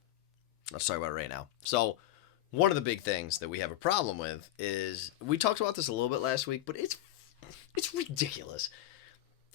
Let's talk about it right now. So, one of the big things that we have a problem with is we talked about this a little bit last week, but it's ridiculous.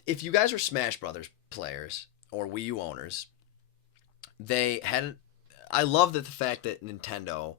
If you guys are Smash Brothers players or Wii U owners, I love the fact that Nintendo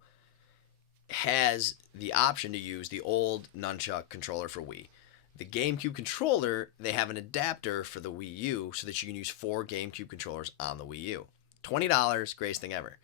has the option to use the old nunchuck controller for Wii. The GameCube controller, they have an adapter for the Wii U so that you can use 4 GameCube controllers on the Wii U. $20, greatest thing ever.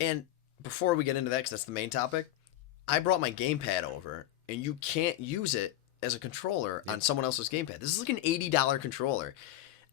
And before we get into that, because that's the main topic, I brought my gamepad over, and you can't use it as a controller on someone else's gamepad. This is like an $80 controller.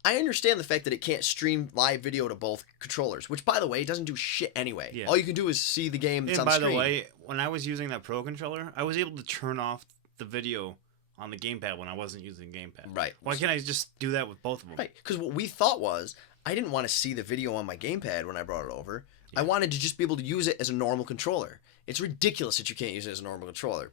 I understand the fact that it can't stream live video to both controllers, which, by the way, it doesn't do shit anyway. Yeah. All you can do is see the game that's on the screen. By the way, when I was using that Pro controller, I was able to turn off the video on the gamepad when I wasn't using the gamepad. Right. Why can't I just do that with both of them? Right, because what we thought was, I didn't want to see the video on my gamepad when I brought it over. Yeah. I wanted to just be able to use it as a normal controller. It's ridiculous that you can't use it as a normal controller.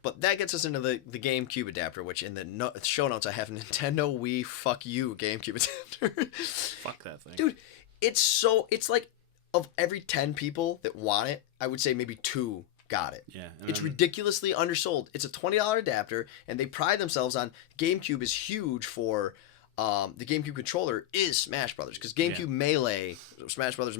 But that gets us into the GameCube adapter, which in the show notes I have Nintendo Wii fuck you GameCube adapter. Fuck that thing. Dude, it's like of every 10 people that want it, I would say maybe 2 got it. Yeah. It's ridiculously undersold. It's a $20 adapter, and they pride themselves on GameCube is huge for the GameCube controller is Smash Brothers, because GameCube Melee, Smash Brothers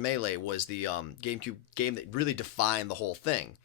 Melee was the GameCube game that really defined the whole thing.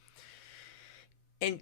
And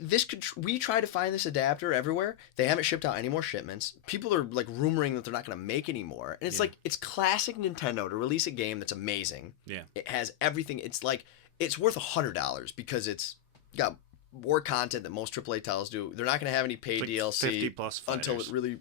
we try to find this adapter everywhere. They haven't shipped out any more shipments. People are like rumoring that they're not going to make any more. And it's like, it's classic Nintendo to release a game that's amazing. Yeah. It has everything. It's like, it's worth $100 because it's got more content than most AAA titles do. They're not going to have any paid like DLC 50 plus fighters. Until it really,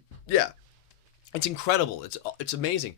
it's incredible. It's amazing.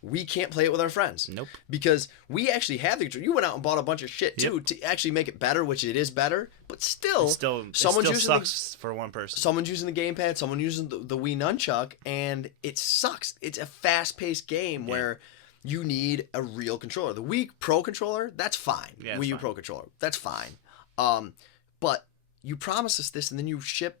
We can't play it with our friends. Nope. Because we actually have the controller. You went out and bought a bunch of shit too to actually make it better, which it is better. But still, someone's using sucks for one person. Someone's using the gamepad. Someone using the Wii nunchuck, and it sucks. It's a fast-paced game where you need a real controller. The Wii Pro controller, that's fine. Yeah, Wii U Pro controller, that's fine. But you promise us this, and then you ship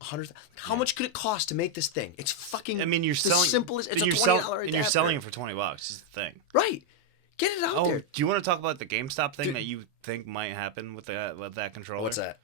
100. How much could it cost to make this thing? It's fucking. I mean, you're selling simple as it's a $20 adapter. And you're selling it for $20. Is the thing, right? Get it out there. Do you want to talk about the GameStop thing that you think might happen with that controller? What's that?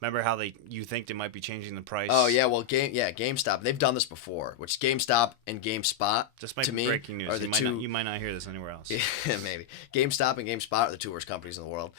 Remember how you think they might be changing the price? Oh yeah, well GameStop. They've done this before, which GameStop and GameSpot. This might be breaking news. You might not hear this anywhere else. Yeah, maybe. GameStop and GameSpot are the two worst companies in the world,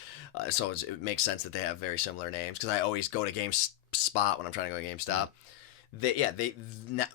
so it makes sense that they have very similar names. Because I always go to GameSpot when I'm trying to go to GameStop.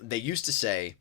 They used to say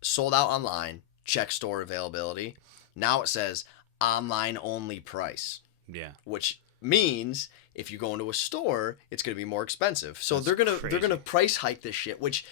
sold out online, check store availability. Now it says online only price. Yeah. Which means if you go into a store, it's going to be more expensive. So they're gonna price hike this shit, which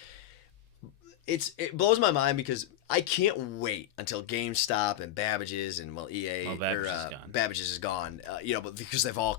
it blows my mind because I can't wait until GameStop and Babbage's and Babbage's is gone. But because they've all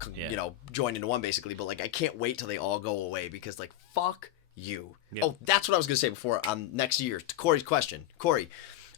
joined into one basically. But like I can't wait till they all go away because like fuck you. Yep. Oh, that's what I was gonna say before. Next year, to Corey's question, Corey,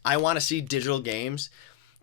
I want to see digital games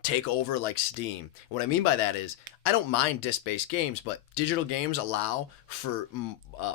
take over like Steam. What I mean by that is I don't mind disc-based games, but digital games allow for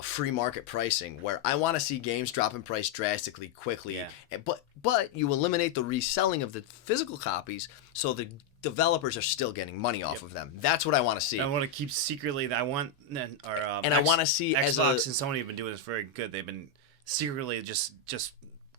free market pricing where I want to see games drop in price drastically quickly. Yeah. But you eliminate the reselling of the physical copies so the developers are still getting money off of them. That's what I want to see. I want to keep secretly. I want I want to see Xbox and Sony have been doing this very good. They've been secretly just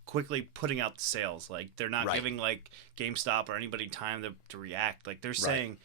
quickly putting out the sales. Like they're not giving like GameStop or anybody time to react. Like they're saying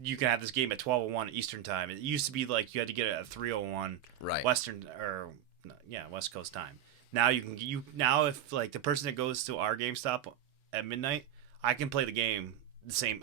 you can have this game at 12:01 Eastern time. It used to be like you had to get it at 3:01 West Coast time. Now now if like the person that goes to our GameStop at midnight, I can play the game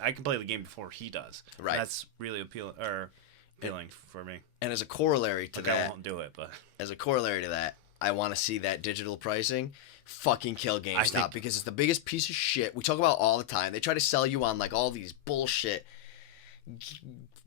I can play the game before he does. Right. And that's really appealing for me. And as a corollary to that, I won't do it, but as a corollary to that, I want to see that digital pricing fucking kill GameStop because it's the biggest piece of shit. We talk about all the time. They try to sell you on like all these bullshit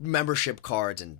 membership cards and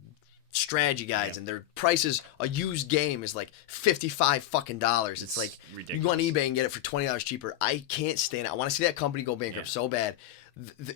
strategy guides, and their prices. A used game is like $55 fucking dollars. It's like ridiculous. You go on eBay and get it for $20 cheaper. I can't stand it. I want to see that company go bankrupt so bad.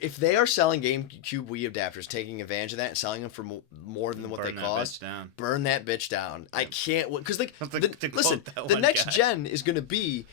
If they are selling GameCube Wii adapters, taking advantage of that and selling them for more than what they cost, burn that bitch down. Yeah. I can't, because like listen, the next gen is going to be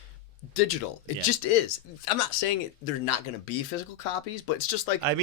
digital. It just is. I'm not saying they're not going to be physical copies, but it's just like if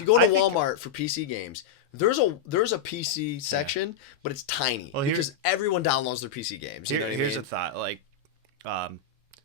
you go to Walmart for PC games, there's a PC section, but it's tiny because everyone downloads their PC games. Here's a thought: like,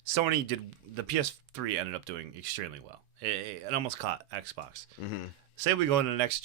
Sony did the PS3 ended up doing extremely well. It almost caught Xbox. Mm-hmm. Say we go into the next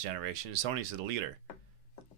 generation. Sony's the leader.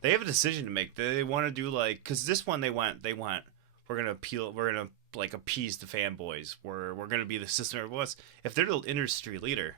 They have a decision to make. They want to do like because this one they went. We're gonna appease the fanboys. We're gonna be the system of what's. If they're the industry leader,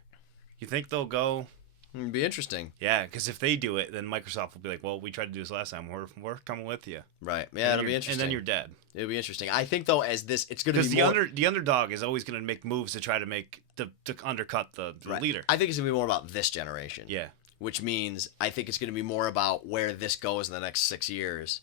you think they'll go? It'd be interesting. Yeah, because if they do it, then Microsoft will be like, "Well, we tried to do this last time. We're coming with you." Right. Yeah, it'll be interesting. And then you're dead. It'll be interesting. I think though, it's going to be because the underdog is always going to make moves to try to make to undercut the leader. I think it's going to be more about this generation. Yeah. Which means I think it's going to be more about where this goes in the next 6 years,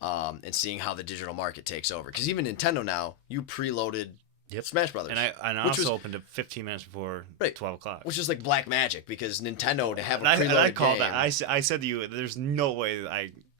and seeing how the digital market takes over. Because even Nintendo now, you preloaded. Yep. Smash Brothers. And I also opened it 15 minutes before 12 o'clock. Which is like black magic because Nintendo to have a preloaded I called game. That. I said to you, there's no way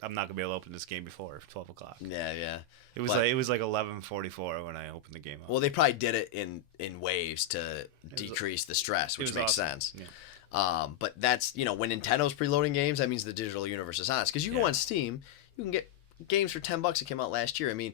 I'm not gonna be able to open this game before 12 o'clock. Yeah. It was like 11:44 when I opened the game up. Well, they probably did it in waves to decrease the stress, which makes sense. Yeah. But that's when Nintendo's preloading games, that means the digital universe is honest. Because you go on Steam, you can get games for $10 that came out last year. I mean.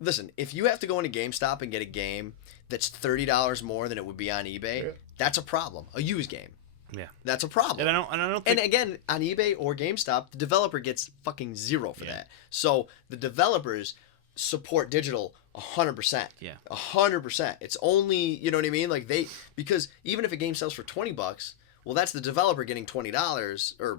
Listen, if you have to go into GameStop and get a game that's $30 more than it would be on eBay, that's a problem. A used game. Yeah. That's a problem. And I don't think... And again, on eBay or GameStop, the developer gets fucking zero for that. So the developers support digital 100%. Yeah. 100%. It's only, you know what I mean? Like because even if a game sells for $20, well, that's the developer getting $20 or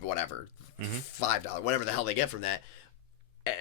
whatever, $5, whatever the hell they get from that.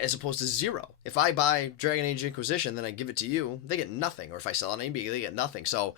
As opposed to zero. If I buy Dragon Age Inquisition, then I give it to you, they get nothing. Or if I sell it on eBay, they get nothing. So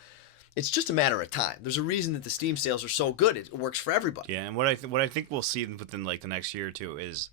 it's just a matter of time. There's a reason that the Steam sales are so good. It works for everybody. Yeah, and what I think we'll see within like the next year or two is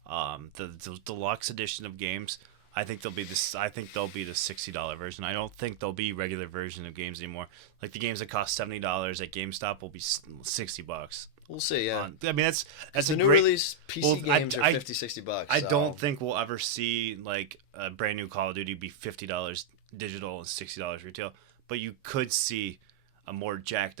the deluxe edition of games. I think they'll be the $60 version. I don't think there'll be regular version of games anymore. Like the games that cost $70 at GameStop will be $60. We'll see, yeah. I mean, that's a new release. PC games are $50-$60. I don't think we'll ever see like a brand new Call of Duty be $50 digital and $60 retail. But you could see a more jacked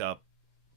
up,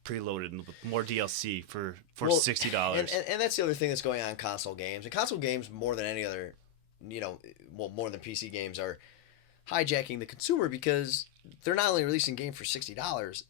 preloaded with more DLC for $60. And that's the other thing that's going on in console games. And console games, more than any other, more than PC games, are hijacking the consumer because they're not only releasing a game for $60,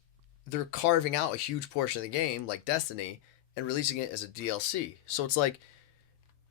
they're carving out a huge portion of the game, like Destiny, and releasing it as a DLC. So it's like,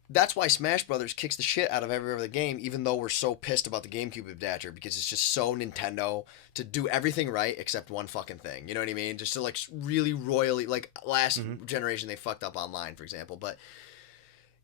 that's why Smash Brothers kicks the shit out of every other game, even though we're so pissed about the GameCube adapter, because it's just so Nintendo to do everything right except one fucking thing. You know what I mean? Just to like really royally, like last generation they fucked up online, for example. But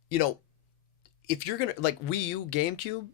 if you're gonna like Wii U, GameCube,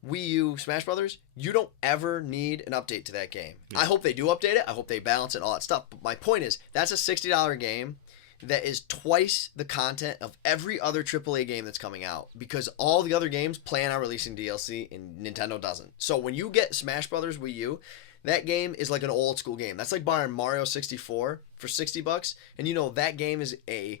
Wii U, Smash Brothers, you don't ever need an update to that game. Yeah. I hope they do update it. I hope they balance it and all that stuff. But my point is, that's a $60 game that is twice the content of every other AAA game that's coming out, because all the other games plan on releasing DLC and Nintendo doesn't. So when you get Smash Brothers Wii U, that game is like an old school game. That's like buying Mario 64 for $60, and that game is a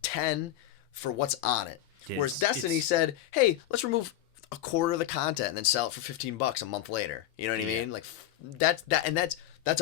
10 for what's on it. Whereas Destiny said, hey, let's remove a quarter of the content and then sell it for $15 a month later. You know what I mean? Like that's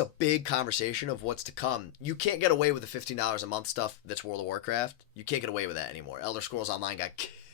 a big conversation of what's to come. You can't get away with the $15 a month stuff that's World of Warcraft. You can't get away with that anymore. Elder Scrolls Online got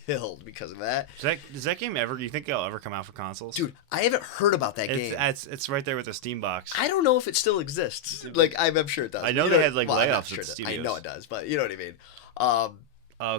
killed because of that. Does that game ever? Do you think it'll ever come out for consoles? Dude, I haven't heard about that game. It's right there with the Steam box. I don't know if it still exists. Like I'm sure it does. I know they had layoffs at studios. I know it does, but you know what I mean.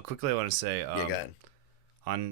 Quickly, I want to say. Yeah, go ahead.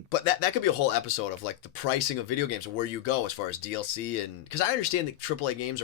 But that could be a whole episode of like the pricing of video games and where you go as far as DLC, and because I understand that AAA games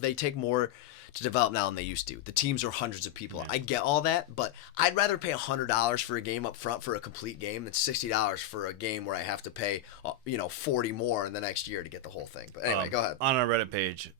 they take more to develop now than they used to. The teams are hundreds of people. Yeah. I get all that, but I'd rather pay $100 for a game up front for a complete game than $60 for a game where I have to pay $40 more in the next year to get the whole thing. But anyway, go ahead. On our Reddit page,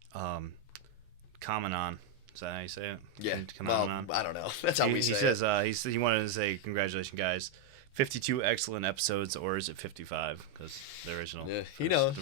comment on. Is that how you say it? Yeah. I don't know. That's how we say it. He says he wanted to say congratulations, guys. 52 excellent episodes, or is it 55? Because the original, the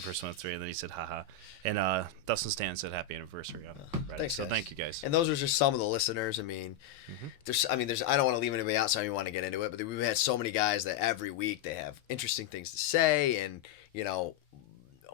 first one was 3, and then he said, haha. And Dustin Stanton said, happy anniversary on Reddit. Thanks, so thank you, guys. And those are just some of the listeners. I mean, there's I don't want to leave anybody out, so I don't want to get into it, but we've had so many guys that every week they have interesting things to say, and,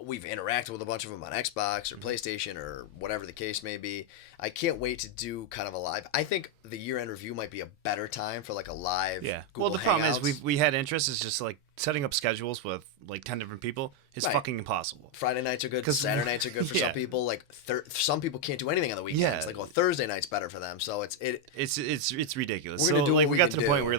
we've interacted with a bunch of them on Xbox or PlayStation or whatever the case may be. I can't wait to do kind of a live. I think the year-end review might be a better time for like a live Google Well, the problem is we had interest. It's just like setting up schedules with like 10 different people is fucking impossible. Friday nights are good. Saturday nights are good for some people. Like some people can't do anything on the weekends. Yeah. Like Thursday night's better for them. So it's ridiculous. We're gonna do we got to the point where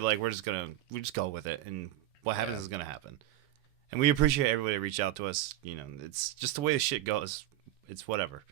like we just go with it, and what happens is gonna happen. And we appreciate everybody that reach out to us. It's just the way the shit goes. It's whatever.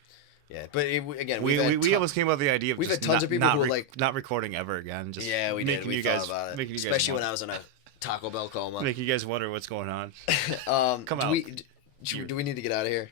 Yeah, but again, we almost came up with the idea of we've had tons of people who not recording ever again. Just we did. We thought about it, especially when I was in a Taco Bell coma. Making you guys wonder what's going on. Come out. Do we need to get out of here?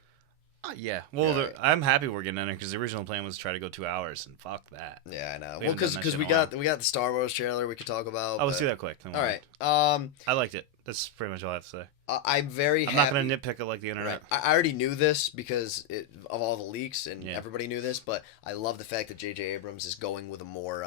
Yeah. Well, right. I'm happy we're getting in there because the original plan was to try to go 2 hours, and fuck that. Yeah, I know. Well, because we got the Star Wars trailer we could talk about. Let's do that quick. All right. I liked it. That's pretty much all I have to say. I'm very happy. I'm not going to nitpick it like the internet. Right. I already knew this because of all the leaks, and everybody knew this, but I love the fact that J.J. Abrams is going with a more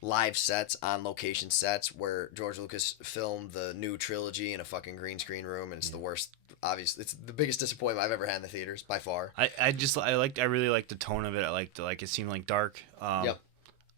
live sets, on location sets, where George Lucas filmed the new trilogy in a fucking green screen room, and it's the worst. Obviously, it's the biggest disappointment I've ever had in the theaters by far. I really liked the tone of it. I liked it seemed like dark. Yep.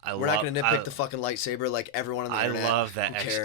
We're not going to nitpick the fucking lightsaber like everyone on the internet.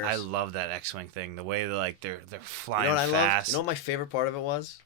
I love that X-wing thing. The way they're flying fast. You know what my favorite part of it was?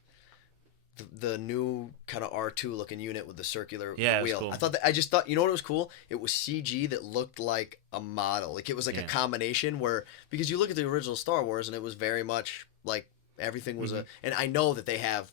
The new kind of R2 looking unit with the circular wheel. Cool. I just thought, you know what was cool? It was CG that looked like a model. Like it was like a combination where, because you look at the original Star Wars and it was very much like everything was and I know that they have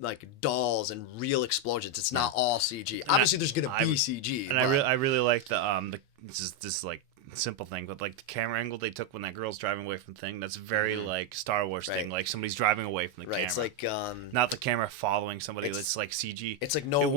like dolls and real explosions. It's not all CG. Obviously there's going to be CG. And I really like the this is like simple thing, but like the camera angle they took when that girl's driving away from the thing, that's very like Star Wars thing, like somebody's driving away from the camera. It's like not the camera following somebody. It's like CG. It's like No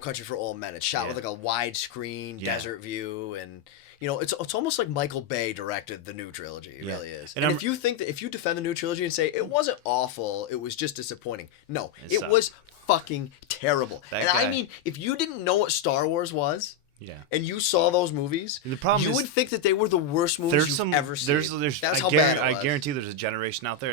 Country for Old Men. It's shot with like a widescreen desert view, and it's almost like Michael Bay directed the new trilogy. It really is. And if you defend the new trilogy and say it wasn't awful, it was just disappointing. No, it was fucking terrible. I mean, if you didn't know what Star Wars was, Yeah. And you saw those movies, the problem you would think that they were the worst movies you've ever seen. That's how bad it was. I guarantee there's a generation out there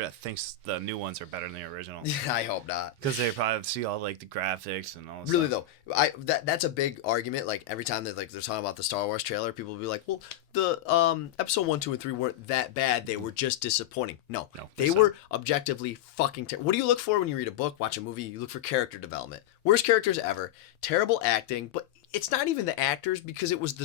that thinks the new ones are better than the original. I hope not. Because they probably see all like the graphics and all that really stuff. Though, that's a big argument. Like every time they're talking about the Star Wars trailer, people will be like, well, the episode 1, 2, and 3 weren't that bad. They were just disappointing. No, they were objectively fucking terrible. What do you look for when you read a book, watch a movie? You look for character development. Worst characters ever. Terrible acting, but it's not even the actors because it was the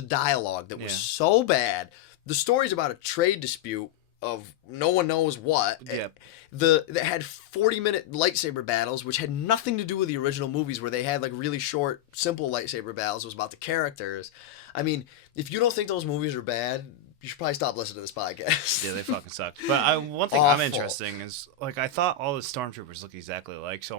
dialogue that was so bad. The story's about a trade dispute of no one knows what. Yep. That had 40-minute lightsaber battles, which had nothing to do with the original movies where they had like really short, simple lightsaber battles. It was about the characters. I mean, if you don't think those movies are bad, you should probably stop listening to this podcast. Yeah, they fucking suck. But one thing I'm interested in is, like, I thought all the stormtroopers look exactly alike, so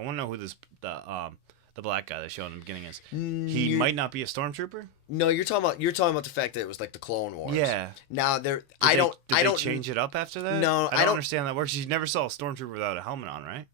I want to know who the black guy they showed in the beginning is. He might not be a stormtrooper. No, you're talking about the fact that it was like the Clone Wars. Yeah. Now Did they change it up after that? No, I don't understand how that works. You never saw a stormtrooper without a helmet on, right?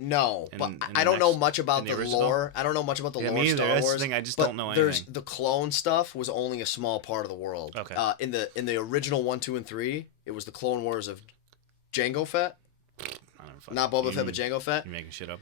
No, but I don't know much about the lore. I don't know much about the lore of Star Wars. That's the thing. I just don't know anything. The clone stuff was only a small part of the world. Okay. In the original 1, 2, and 3, it was the Clone Wars of Jango Fett. Not Boba Fett, but Jango Fett. You're making shit up.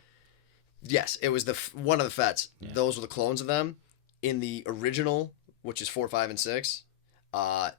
Yes, it was one of the Fetts. Yeah. Those were the clones of them. In the original, which is 4, 5, and 6,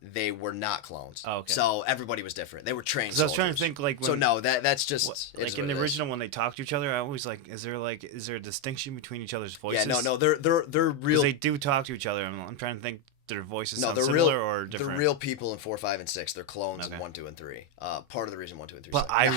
they were not clones. Oh, okay. So everybody was different. They were trained soldiers. I was trying to think like. So no, that's just like in the original when they talk to each other. I always like, is there a distinction between each other's voices? Yeah, no, they're real. They do talk to each other. I'm trying to think. Their voices sound similar or different? They're real people in 4, 5, and 6. They're clones in 1, 2, and 3. Part of the reason 1, 2, and 3. But I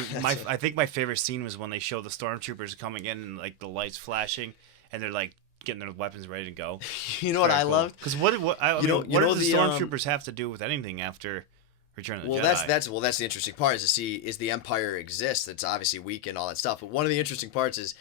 think my favorite scene was when they show the stormtroopers coming in and like the lights flashing and they're like getting their weapons ready to go. You know what I love? Because what do the stormtroopers have to do with anything after Return of the Jedi? That's the interesting part is the Empire exists. It's obviously weak and all that stuff. But one of the interesting parts is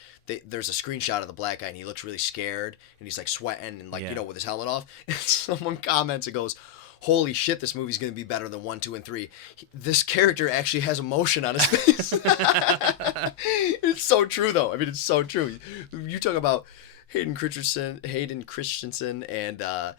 there's a screenshot of the black guy and he looks really scared and he's like sweating and with his helmet off. And someone comments and goes, "Holy shit, this movie's gonna be better than 1, 2, and 3. This character actually has emotion on his face." It's so true though. I mean, it's so true. You talk about Hayden Christensen, and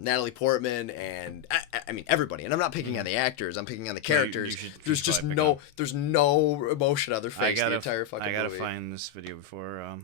Natalie Portman, and I mean everybody. And I'm not picking on the actors. I'm picking on the characters. There's no emotion on their face the entire fucking movie. I gotta find this video before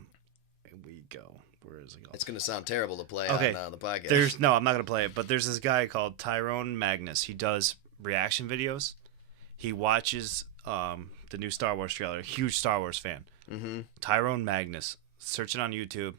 we go. Where is it? It's gonna sound terrible to play on the podcast. I'm not gonna play it. But there's this guy called Tyrone Magnus. He does reaction videos. He watches the new Star Wars trailer. Huge Star Wars fan. Mm-hmm. Tyrone Magnus. Search it on YouTube.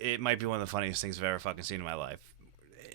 It might be one of the funniest things I've ever fucking seen in my life.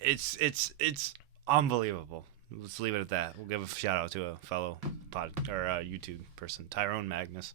It's unbelievable. Let's leave it at that. We'll give a shout out to a fellow YouTube person, Tyrone Magnus,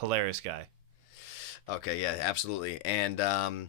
hilarious guy. Okay, yeah, absolutely. And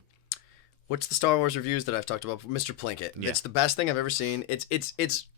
what's the Star Wars reviews that I've talked about? Mr. Plinkett. Yeah. It's the best thing I've ever seen. It's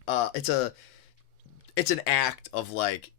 an act of like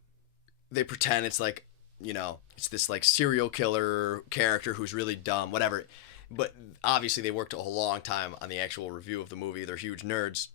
they pretend it's like, it's this like serial killer character who's really dumb, whatever. But obviously they worked a long time on the actual review of the movie. They're huge nerds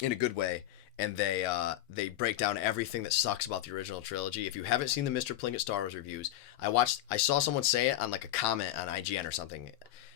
in a good way. And they break down everything that sucks about the original trilogy. If you haven't seen the Mr. Plinkett Star Wars reviews, I saw someone say it on like a comment on IGN or something.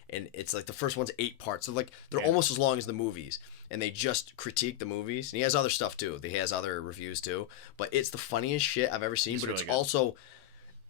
And it's like the first one's 8 parts. So like they're almost as long as the movies. And they just critique the movies. And he has other stuff too. He has other reviews too. But it's the funniest shit I've ever seen. But really it's also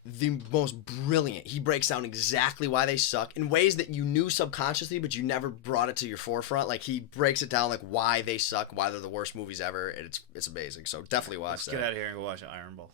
the most brilliant. He breaks down exactly why they suck in ways that you knew subconsciously, but you never brought it to your forefront. Like he breaks it down like why they suck, why they're the worst movies ever. And it's amazing. So definitely watch that. Let's get out of here and go watch Iron Ball.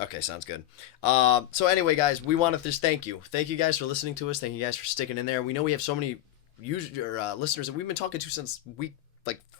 Okay, sounds good. So anyway, guys, we want to just thank you. Thank you guys for listening to us. Thank you guys for sticking in there. We know we have so many listeners that we've been talking to since week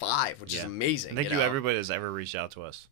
5, which is amazing. Thank you everybody that's ever reached out to us.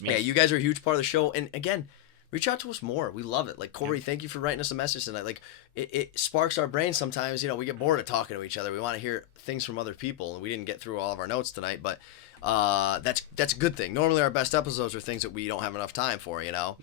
Yeah, you guys are a huge part of the show. And again, reach out to us more. We love it. Like Corey, thank you for writing us a message tonight. Like it sparks our brains sometimes. We get bored of talking to each other. We want to hear things from other people, and we didn't get through all of our notes tonight, but that's a good thing. Normally our best episodes are things that we don't have enough time for, Yep.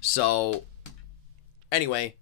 So anyway,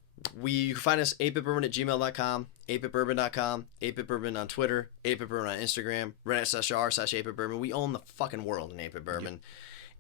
you can find us 8bitbourbon@gmail.com, 8bitbourbon.com, 8bitbourbon on Twitter, 8bitbourbon on Instagram, reddit.r/8bitbourbon. We own the fucking world in 8bitbourbon. Yep.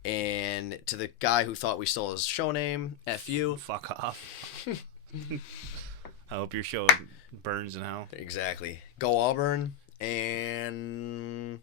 And to the guy who thought we stole his show name, F you. Fuck off. I hope your show burns in hell. Exactly. Go Auburn, and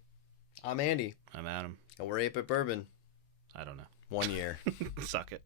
I'm Andy. I'm Adam. And we're 8-bit Bourbon. I don't know. 1 year. Suck it.